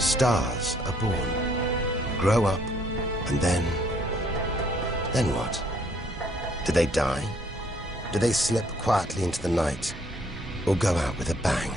Stars are born, grow up, and then what? Do they die? Do they slip quietly into the night, or go out with a bang?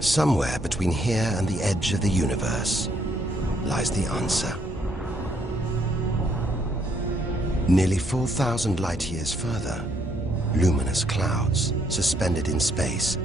Somewhere between here and the edge of the universe lies the answer. Nearly 4,000 light years further, luminous clouds suspended in space,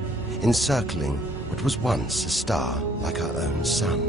encircling what was once a star like our own sun.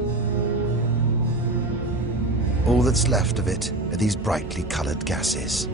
All that's left of it are these brightly colored gases.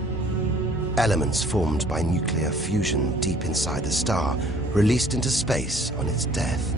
Elements formed by nuclear fusion deep inside the star, released into space on its death.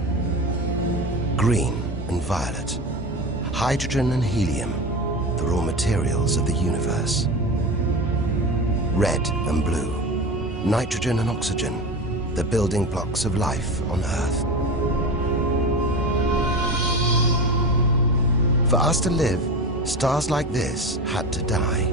Green and violet, hydrogen and helium, the raw materials of the universe. Red and blue, nitrogen and oxygen, the building blocks of life on Earth. For us to live, stars like this had to die.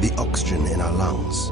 The oxygen in our lungs,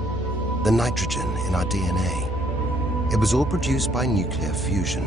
the nitrogen in our DNA, it was all produced by nuclear fusion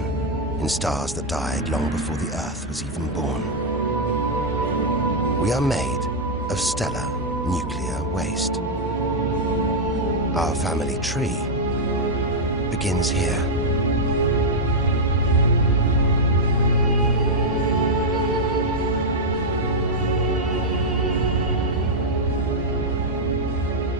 in stars that died long before the Earth was even born. We are made of stellar nuclear waste. Our family tree begins here.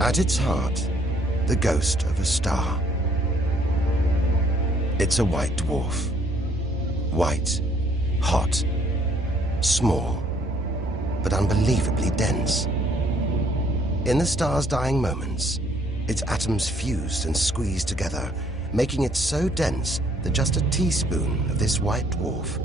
At its heart, the ghost of a star. It's a white dwarf. White, hot, small, but unbelievably dense. In the star's dying moments, its atoms fused and squeezed together, making it so dense that just a teaspoon of this white dwarf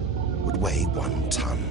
would weigh 1 ton.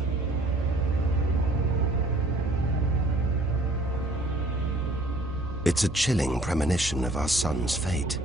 It's a chilling premonition of our sun's fate.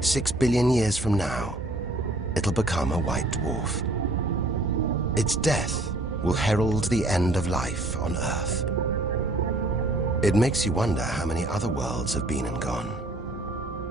6 billion years from now, it'll become a white dwarf. Its death will herald the end of life on Earth. It makes you wonder how many other worlds have been and gone.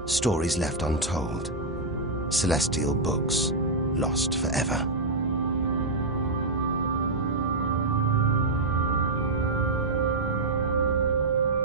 Stories left untold. Celestial books lost forever.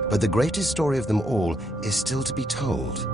But the greatest story of them all is still to be told.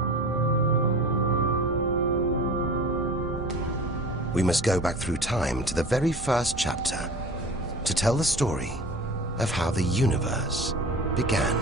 we must go back through time to the very first chapter to tell the story of how the universe began.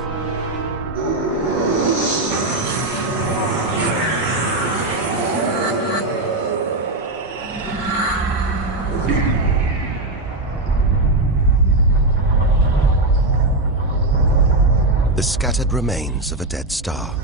The scattered remains of a dead star.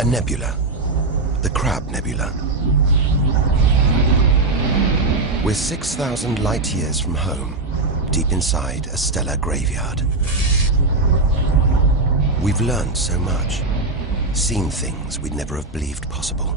A nebula, the Crab Nebula. We're 6,000 light years from home, deep inside a stellar graveyard. We've learned so much, seen things we'd never have believed possible.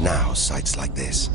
Now, sights like this,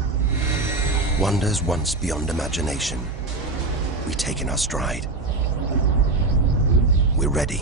wonders once beyond imagination, we take in our stride. We're ready.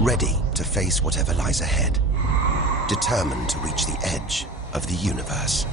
Ready to face whatever lies ahead. Determined to reach the edge of the universe.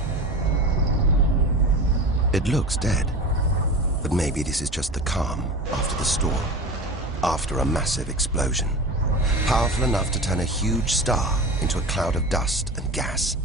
It looks dead, but maybe this is just the calm after the storm. After a massive explosion. Powerful enough to turn a huge star into a cloud of dust and gas.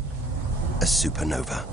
A supernova.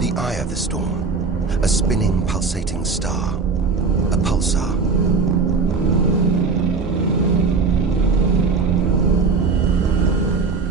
The eye of the storm, a spinning, pulsating star, a pulsar.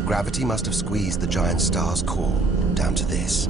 Gravity must have squeezed the giant star's core down to this.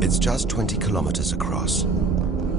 It's just 20 kilometers across,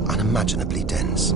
unimaginably dense.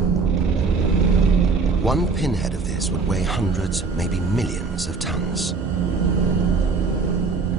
One pinhead of this would weigh hundreds, maybe millions of tons.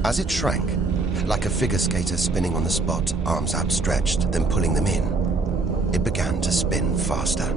As it shrank, like a figure skater spinning on the spot, arms outstretched, then pulling them in, it began to spin faster.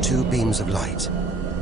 Two beams of light,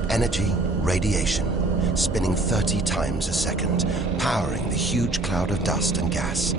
energy, radiation, spinning 30 times a second, powering the huge cloud of dust and gas.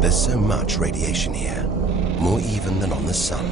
There's so much radiation here, more even than on the sun.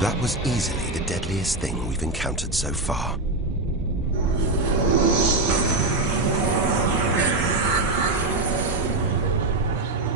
That was easily the deadliest thing we've encountered so far.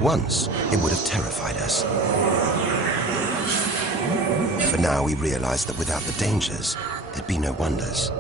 Once, it would have terrified us. But now we realize that without the dangers, there'd be no wonders.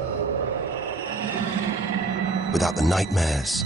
Without the nightmares,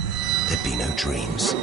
there'd be no dreams.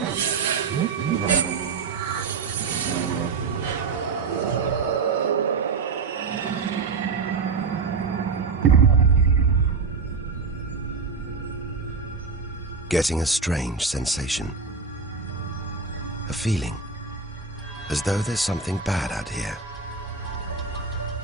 Getting a strange sensation. A feeling, as though there's something bad out here.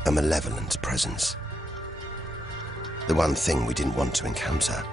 A malevolent presence. The one thing we didn't want to encounter.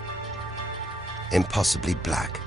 Impossibly black,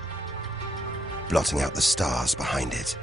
blotting out the stars behind it.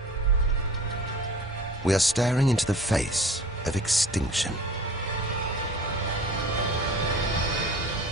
We are staring into the face of extinction.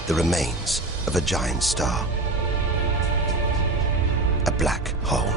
The remains of a giant star. A black hole.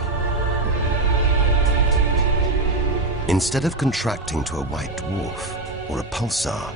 Instead of contracting to a white dwarf or a pulsar,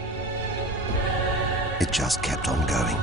it just kept on going.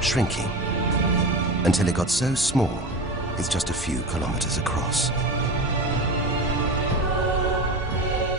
Shrinking until it got so small, it's just a few kilometers across.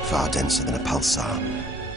Far denser than a pulsar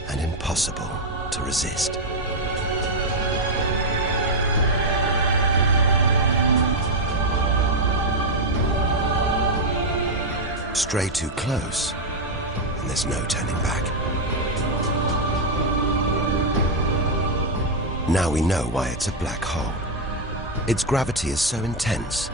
and impossible to resist. Stray too close, and there's no turning back. Now we know why it's a black hole. Its gravity is so intense,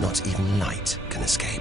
not even light can escape.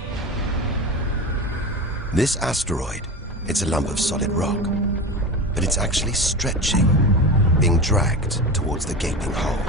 This asteroid, it's a lump of solid rock, but it's actually stretching, being dragged towards the gaping hole.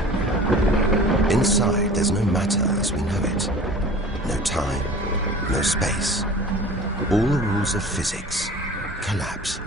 Inside, there's no matter as we know it. No time, no space. All the rules of physics collapse.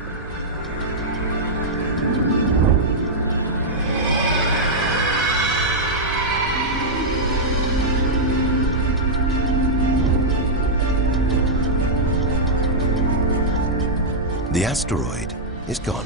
The asteroid is gone.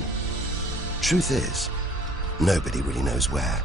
Truth is, nobody really knows where.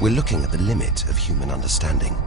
We're looking at the limit of human understanding.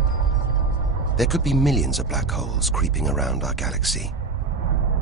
There could be millions of black holes creeping around our galaxy.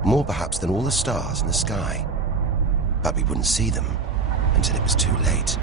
More perhaps than all the stars in the sky. But we wouldn't see them until it was too late.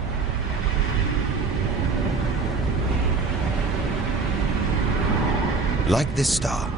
Like this star,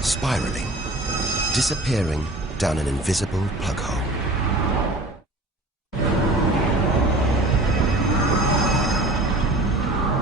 spiraling, disappearing down an invisible plug hole.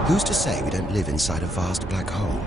Who's to say we don't live inside a vast black hole?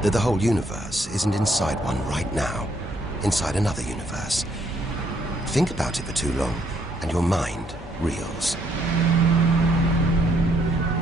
That the whole universe isn't inside one right now, inside another universe. Think about it for too long, and your mind reels.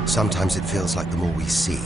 Sometimes it feels like the more we see,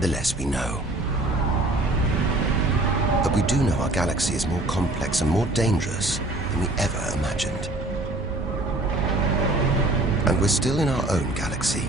the less we know. But we do know our galaxy is more complex and more dangerous than we ever imagined. And we're still in our own galaxy,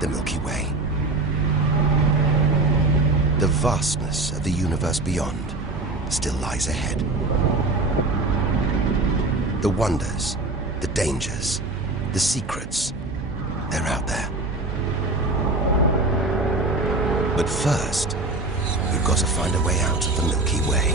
the Milky Way. The vastness of the universe beyond still lies ahead. The wonders, the dangers, the secrets, they're out there. But first, we've got to find a way out of the Milky Way.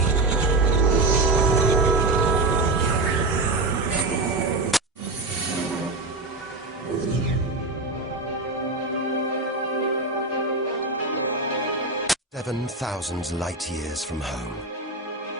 "7,000 light years from home,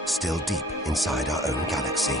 still deep inside our own galaxy.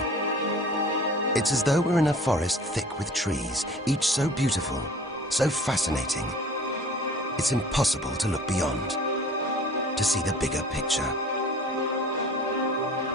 It's as though we're in a forest thick with trees, each so beautiful, so fascinating. It's impossible to look beyond, to see the bigger picture.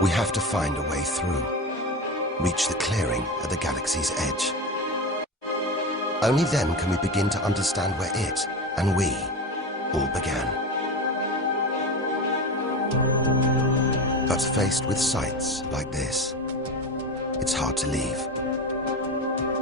We have to find a way through, reach the clearing at the galaxy's edge. Only then can we begin to understand where it and we all began. But faced with sights like this, it's hard to leave.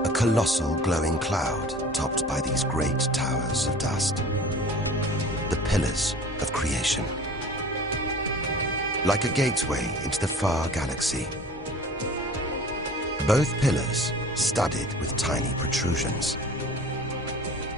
A colossal glowing cloud topped by these great towers of dust. The pillars of creation. Like a gateway into the far galaxy. Both pillars studded with tiny protrusions.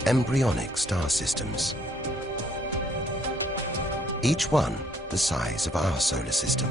Embryonic star systems. Each one the size of our solar system.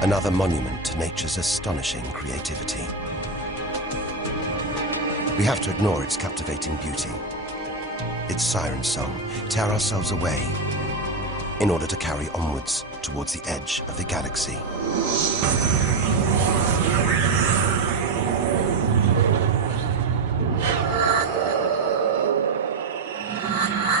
Another monument to nature's astonishing creativity. We have to ignore its captivating beauty, its siren song, tear ourselves away, in order to carry onwards towards the edge of the galaxy.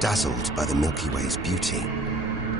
Dazzled by the Milky Way's beauty,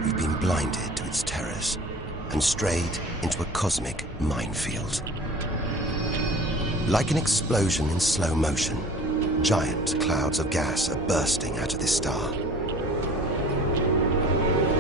we've been blinded to its terrors and strayed into a cosmic minefield. Like an explosion in slow motion, giant clouds of gas are bursting out of this star.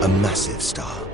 A massive star,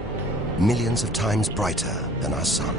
millions of times brighter than our sun.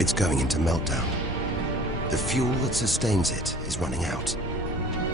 It's going into meltdown. The fuel that sustains it is running out.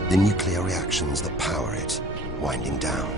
The nuclear reactions that power it winding down.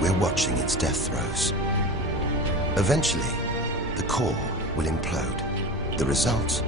We're watching its death throes. Eventually, the core will implode. The result,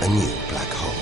a new black hole.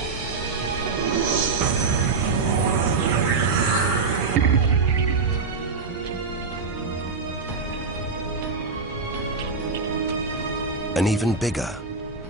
An even bigger,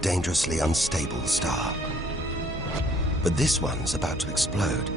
dangerously unstable star. But this one's about to explode.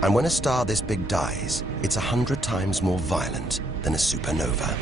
And when a star this big dies, it's 100 times more violent than a supernova.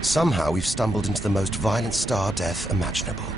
Somehow we've stumbled into the most violent star death imaginable.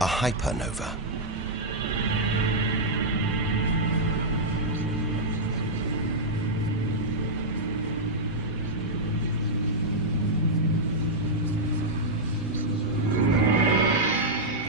A hypernova.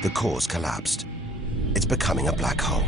The core's collapsed. It's becoming a black hole.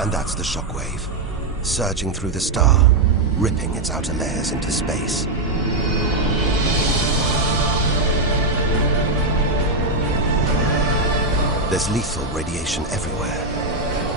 And that's the shockwave, surging through the star, ripping its outer layers into space. There's lethal radiation everywhere,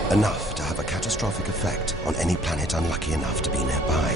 enough to have a catastrophic effect on any planet unlucky enough to be nearby.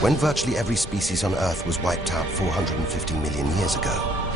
When virtually every species on Earth was wiped out 450 million years ago,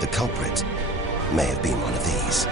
the culprit may have been one of these.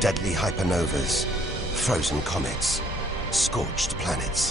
Deadly hypernovas, frozen comets, scorched planets,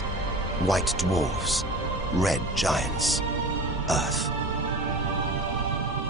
white dwarfs, red giants, Earth.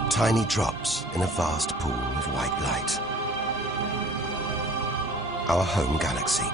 Tiny drops in a vast pool of white light. Our home galaxy,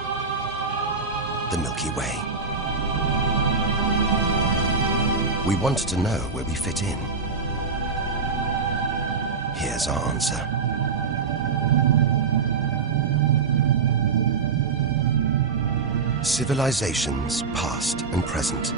the Milky Way. We wanted to know where we fit in. Here's our answer. Civilizations, past and present.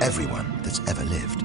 Everyone that's ever lived.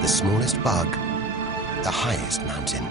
The smallest bug, the highest mountain,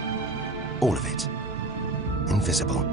all of it invisible.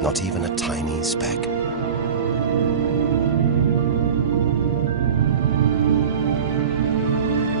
Not even a tiny speck.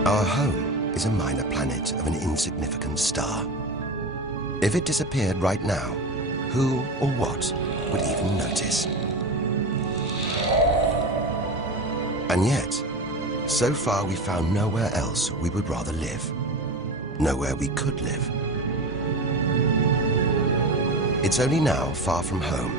Our home is a minor planet of an insignificant star. If it disappeared right now, who or what would even notice? And yet, so far we found nowhere else we would rather live. Nowhere we could live. It's only now, far from home,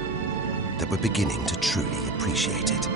that we're beginning to truly appreciate it.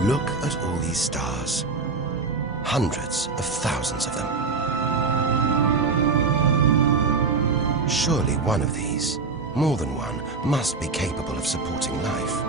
Look at all these stars. Hundreds of thousands of them. Surely one of these, more than one, must be capable of supporting life.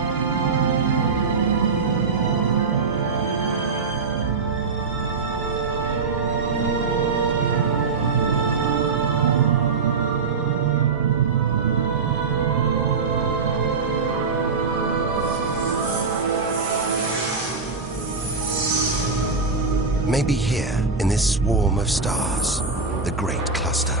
Maybe here, in this swarm of stars, the Great Cluster.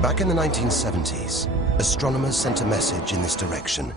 Back in the 1970s, astronomers sent a message in this direction,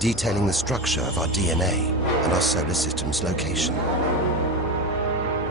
detailing the structure of our DNA and our solar system's location.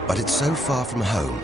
But it's so far from home,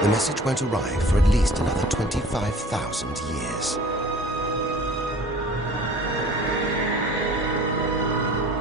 the message won't arrive for at least another 25,000 years.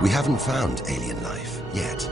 We haven't found alien life yet.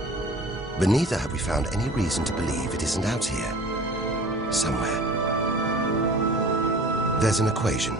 But neither have we found any reason to believe it isn't out here, somewhere. There's an equation,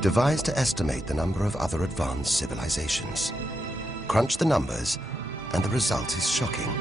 devised to estimate the number of other advanced civilizations. Crunch the numbers, and the result is shocking.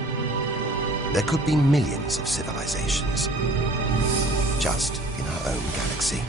There could be millions of civilizations, just in our own galaxy.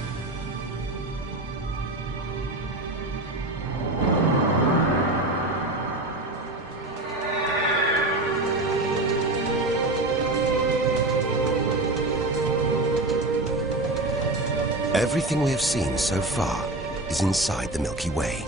Everything we have seen so far is inside the Milky Way.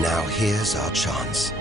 Now here's our chance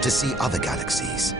to see other galaxies,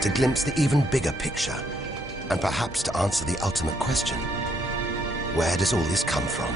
to glimpse the even bigger picture, and perhaps to answer the ultimate question: where does all this come from?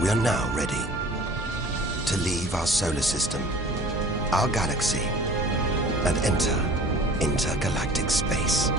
We are now ready to leave our solar system, our galaxy, and enter intergalactic space.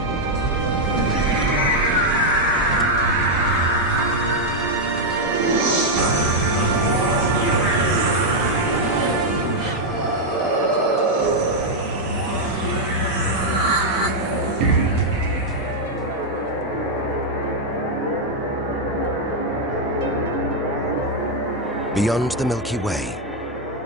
Beyond the Milky Way,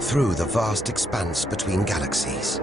through the vast expanse between galaxies,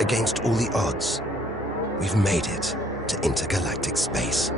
against all the odds, we've made it to intergalactic space.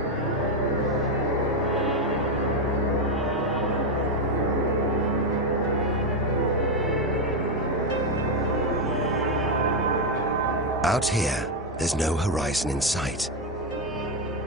Out here, there's no horizon in sight.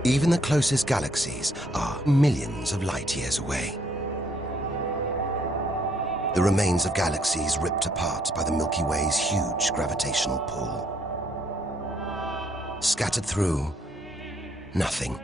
Even the closest galaxies are millions of light years away. the remains of galaxies ripped apart by the Milky Way's huge gravitational pull. Scattered through, nothing.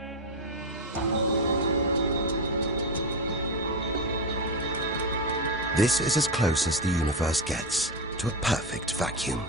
This is as close as the universe gets to a perfect vacuum.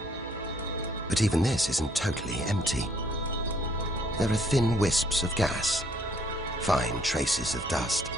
But even this isn't totally empty. There are thin wisps of gas, fine traces of dust,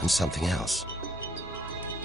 and something else.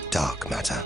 Dark matter.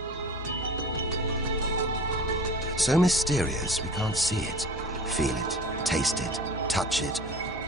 So mysterious we can't see it, feel it, taste it, touch it,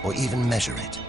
or even measure it.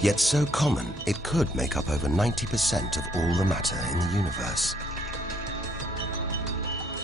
Yet so common, it could make up over 90% of all the matter in the universe.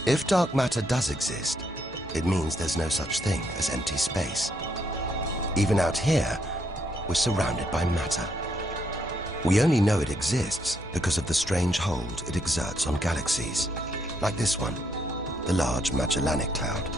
If dark matter does exist, it means there's no such thing as empty space. Even out here, we're surrounded by matter. We only know it exists because of the strange hold it exerts on galaxies, like this one, the Large Magellanic Cloud.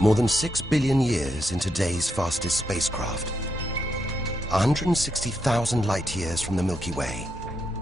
More than 6 billion years into today's fastest spacecraft, 160,000 light years from the Milky Way,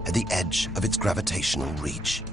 at the edge of its gravitational reach.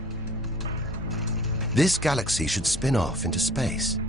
This galaxy should spin off into space,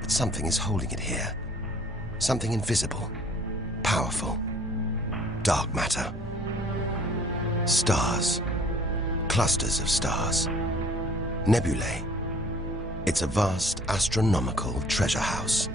but something is holding it here. Something invisible, powerful, dark matter. Stars, clusters of stars, nebulae. It's a vast astronomical treasure house.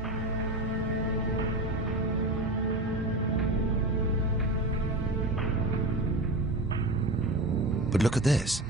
But look at this.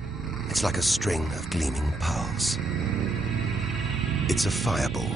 It's like a string of gleaming pearls. It's a fireball,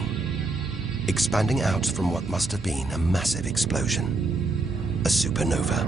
expanding out from what must have been a massive explosion, a supernova.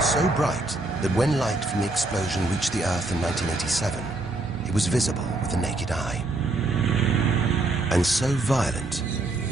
So bright that when light from the explosion reached the Earth in 1987, it was visible with the naked eye. And so violent,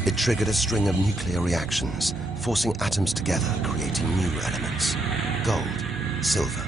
it triggered a string of nuclear reactions, forcing atoms together, creating new elements. Gold, silver,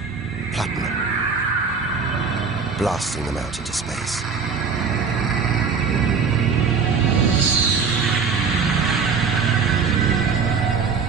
platinum, blasting them out into space.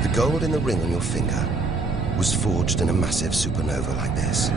The gold in the ring on your finger was forged in a massive supernova like this,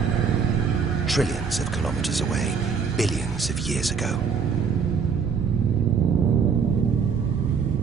trillions of kilometers away, billions of years ago.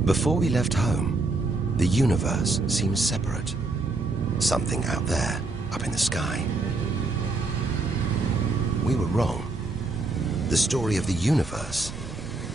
Before we left home, the universe seemed separate. Something out there, up in the sky. We were wrong. The story of the universe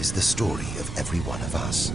is the story of every one of us.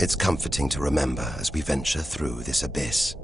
It's comforting to remember as we venture through this abyss.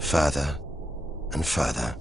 Further and further.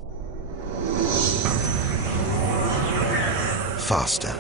Faster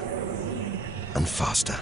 and faster.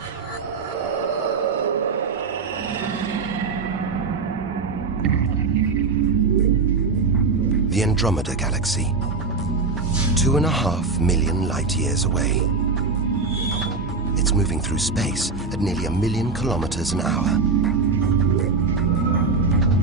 The Andromeda Galaxy, 2.5 million light years away. It's moving through space at nearly 1 million kilometers an hour.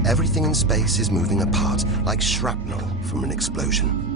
Everything in space is moving apart like shrapnel from an explosion.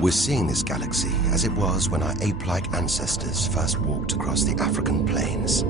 We're seeing this galaxy as it was when our ape-like ancestors first walked across the African plains.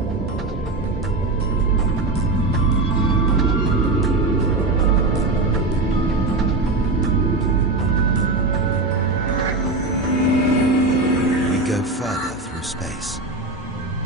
We go further through space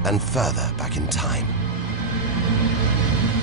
and further back in time.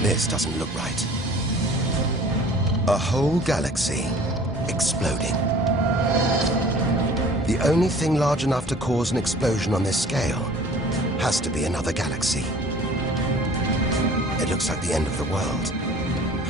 This doesn't look right. A whole galaxy exploding. The only thing large enough to cause an explosion on this scale has to be another galaxy. It looks like the end of the world,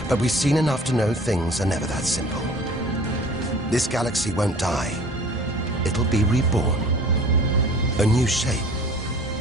but we've seen enough to know things are never that simple. This galaxy won't die. It'll be reborn. A new shape,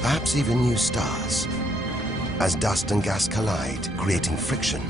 perhaps even new stars. As dust and gas collide, creating friction,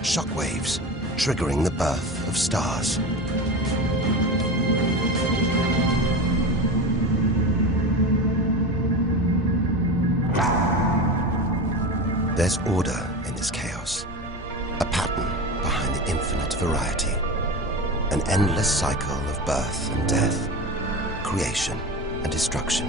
shockwaves, triggering the birth of stars. There's order in this chaos, a pattern behind the infinite variety. An endless cycle of birth and death, creation and destruction.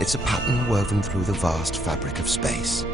It's a pattern woven through the vast fabric of space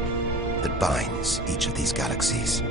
that binds each of these galaxies.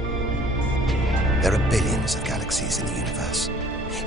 There are billions of galaxies in the universe,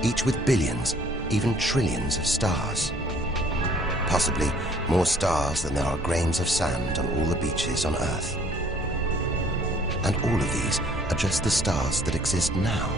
each with billions, even trillions of stars. Possibly more stars than there are grains of sand on all the beaches on Earth. And all of these are just the stars that exist now.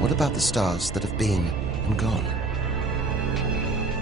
What about the stars that have been and gone?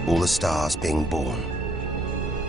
All the stars being born,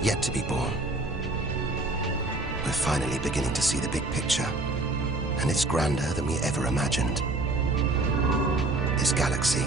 yet to be born. We're finally beginning to see the big picture, and it's grander than we ever imagined. This galaxy,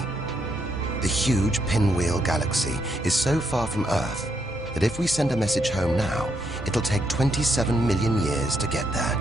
the huge Pinwheel Galaxy, is so far from Earth that if we send a message home now, it'll take 27 million years to get there.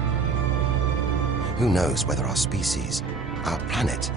Who knows whether our species, our planet,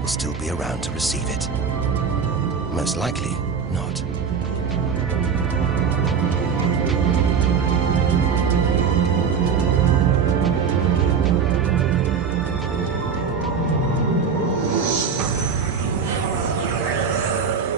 will still be around to receive it? Most likely not.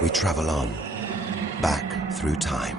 We travel on, back through time.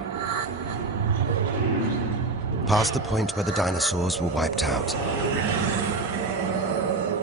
Past the point where the dinosaurs were wiped out.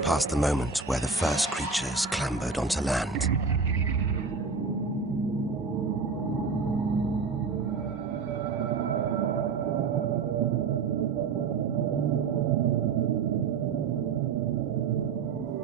Past the moment where the first creatures clambered onto land.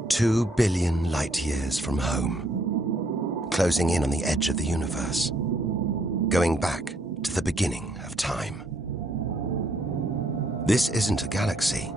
"2 billion light years from home. Closing in on the edge of the universe, going back to the beginning of time. This isn't a galaxy.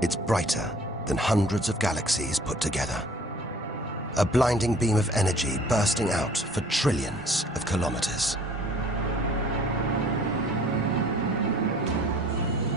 It's brighter than hundreds of galaxies put together. A blinding beam of energy bursting out for trillions of kilometers.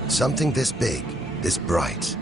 Something this big, this bright,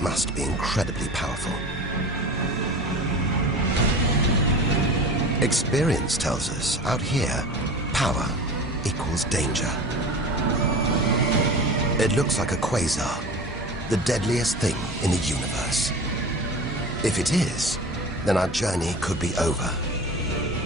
must be incredibly powerful. Experience tells us, out here, power equals danger. It looks like a quasar, the deadliest thing in the universe. If it is, then our journey could be over,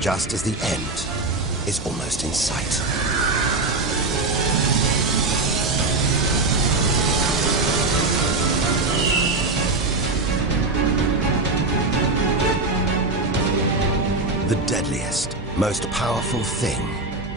just as the end is almost in sight. The deadliest, most powerful thing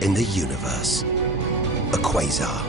in the universe. A quasar.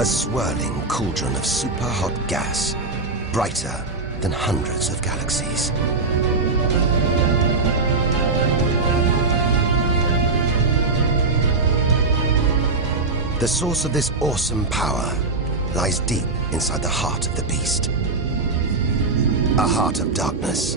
A swirling cauldron of super-hot gas, brighter than hundreds of galaxies. The source of this awesome power lies deep inside the heart of the beast. A heart of darkness.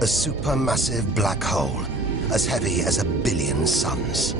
A supermassive black hole, as heavy as 1 billion suns.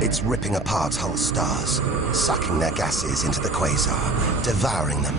It's ripping apart whole stars, sucking their gases into the quasar, devouring them,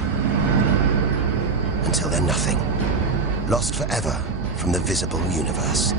until they're nothing, lost forever from the visible universe.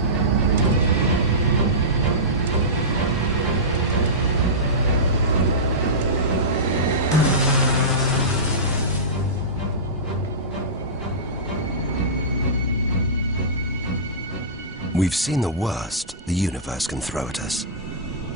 We've seen the worst the universe can throw at us,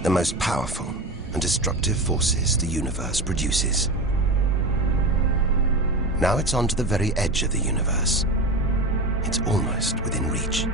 the most powerful and destructive forces the universe produces. Now it's on to the very edge of the universe. It's almost within reach.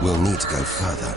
We'll need to go further,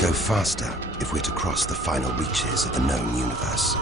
go faster if we're to cross the final reaches of the known universe.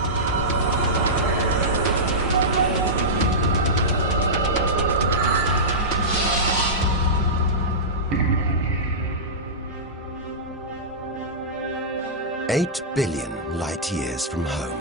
"8 billion light years from home.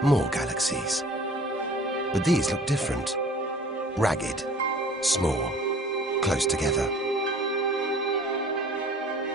More galaxies. But these look different. Ragged, small, close together.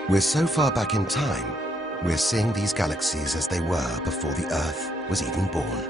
We're so far back in time, we're seeing these galaxies as they were before the Earth was even born.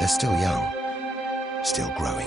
They're still young, still growing.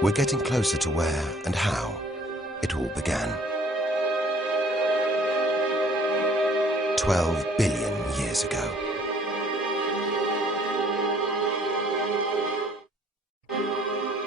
We're getting closer to where and how it all began. 12 billion years ago.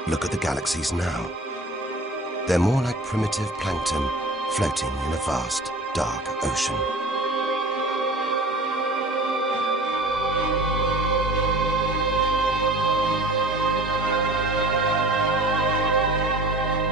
Look at the galaxies now. They're more like primitive plankton floating in a vast, dark ocean.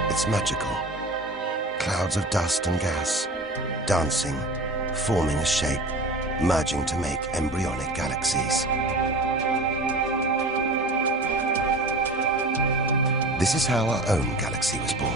It's magical. Clouds of dust and gas, dancing, forming a shape, merging to make embryonic galaxies. This is how our own galaxy was born.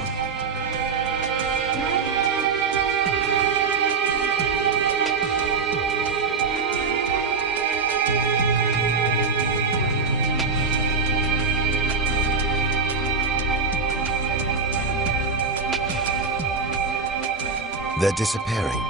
They're disappearing.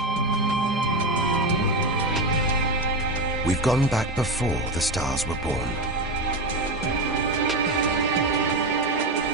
We've gone back before the stars were born.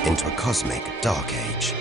Into a cosmic dark age.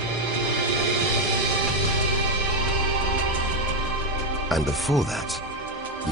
And before that,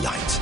light.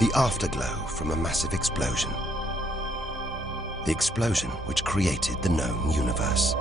The afterglow from a massive explosion. The explosion which created the known universe.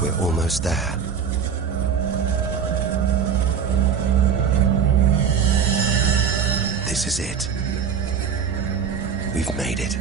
We're almost there. This is it. We've made it.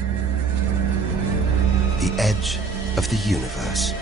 The edge of the universe.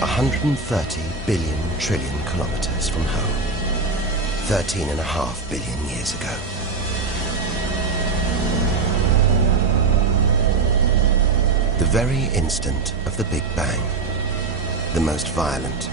130 billion trillion kilometers from home. 13.5 billion years ago. The very instant of the Big Bang. The most violent,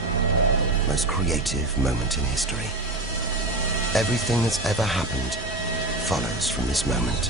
most creative moment in history. Everything that's ever happened follows from this moment.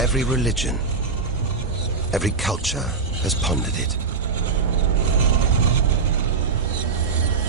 Every religion, every culture has pondered it.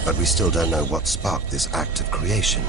But we still don't know what sparked this act of creation,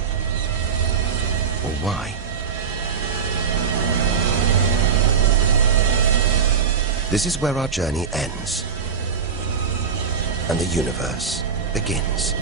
or why. This is where our journey ends, and the universe begins.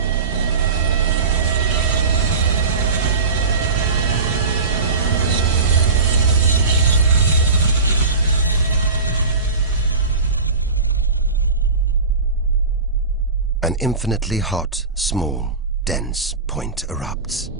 An infinitely hot, small, dense point erupts.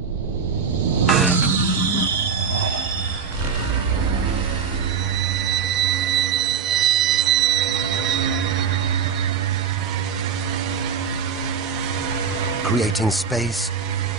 Creating space,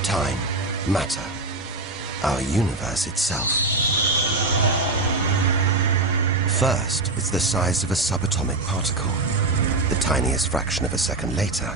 time, matter, our universe itself. First, it's the size of a subatomic particle. The tiniest fraction of a second later,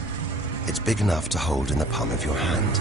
it's big enough to hold in the palm of your hand.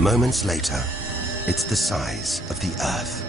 Moments later, it's the size of the Earth.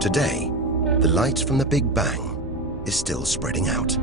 Today, the light from the Big Bang is still spreading out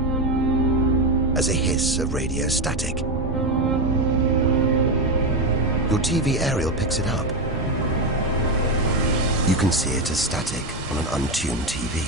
as a hiss of radio static. Your TV aerial picks it up. You can see it as static on an untuned TV.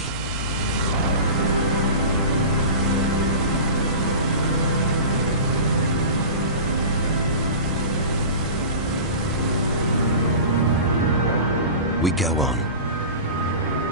We go on.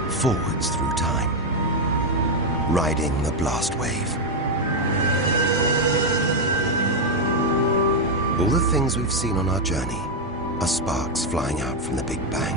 Forwards through time, riding the blast wave. All the things we've seen on our journey are sparks flying out from the Big Bang.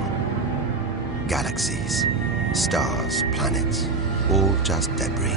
Galaxies, stars, planets, all just debris.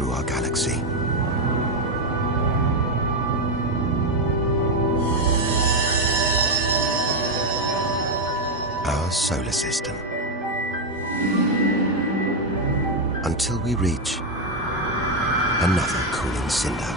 through our galaxy. Our solar system. Until we reach another cooling cinder,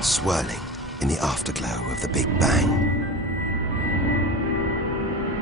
swirling in the afterglow of the Big Bang.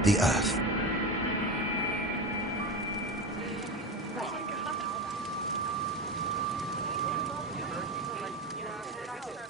The Earth.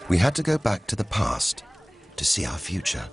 We had to go back to the past to see our future.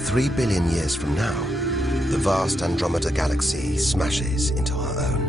Three billion years from now, the vast Andromeda galaxy smashes into our own.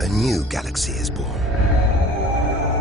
A new galaxy is born.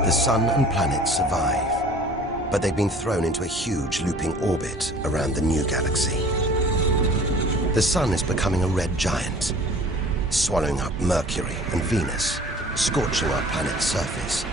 The sun and planets survive, but they've been thrown into a huge looping orbit around the new galaxy. The sun is becoming a red giant, swallowing up Mercury and Venus, scorching our planet's surface,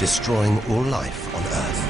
destroying all life on Earth.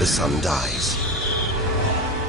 The sun dies,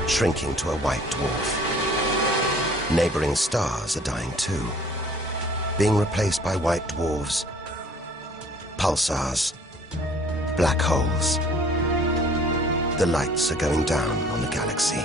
shrinking to a white dwarf. Neighboring stars are dying too, being replaced by white dwarfs, pulsars, black holes. The lights are going down on the galaxy.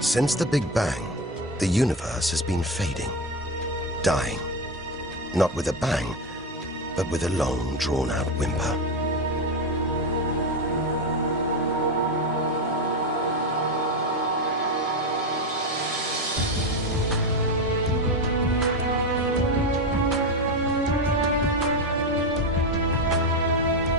Since the Big Bang, the universe has been fading, dying, not with a bang, but with a long, drawn-out whimper.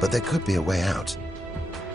But there could be a way out,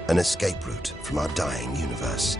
an escape route from our dying universe.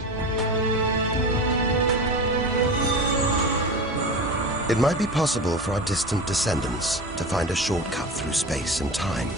It might be possible for our distant descendants to find a shortcut through space and time,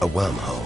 a wormhole.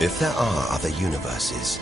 If there are other universes,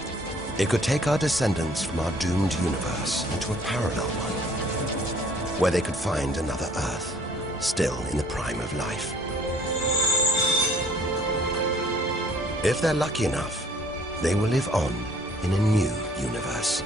it could take our descendants from our doomed universe into a parallel one, where they could find another Earth, still in the prime of life. If they're lucky enough, they will live on in a new universe.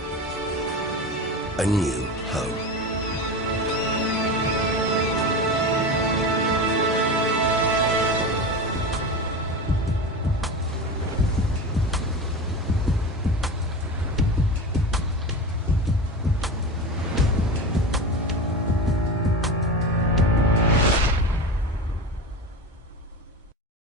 A new home.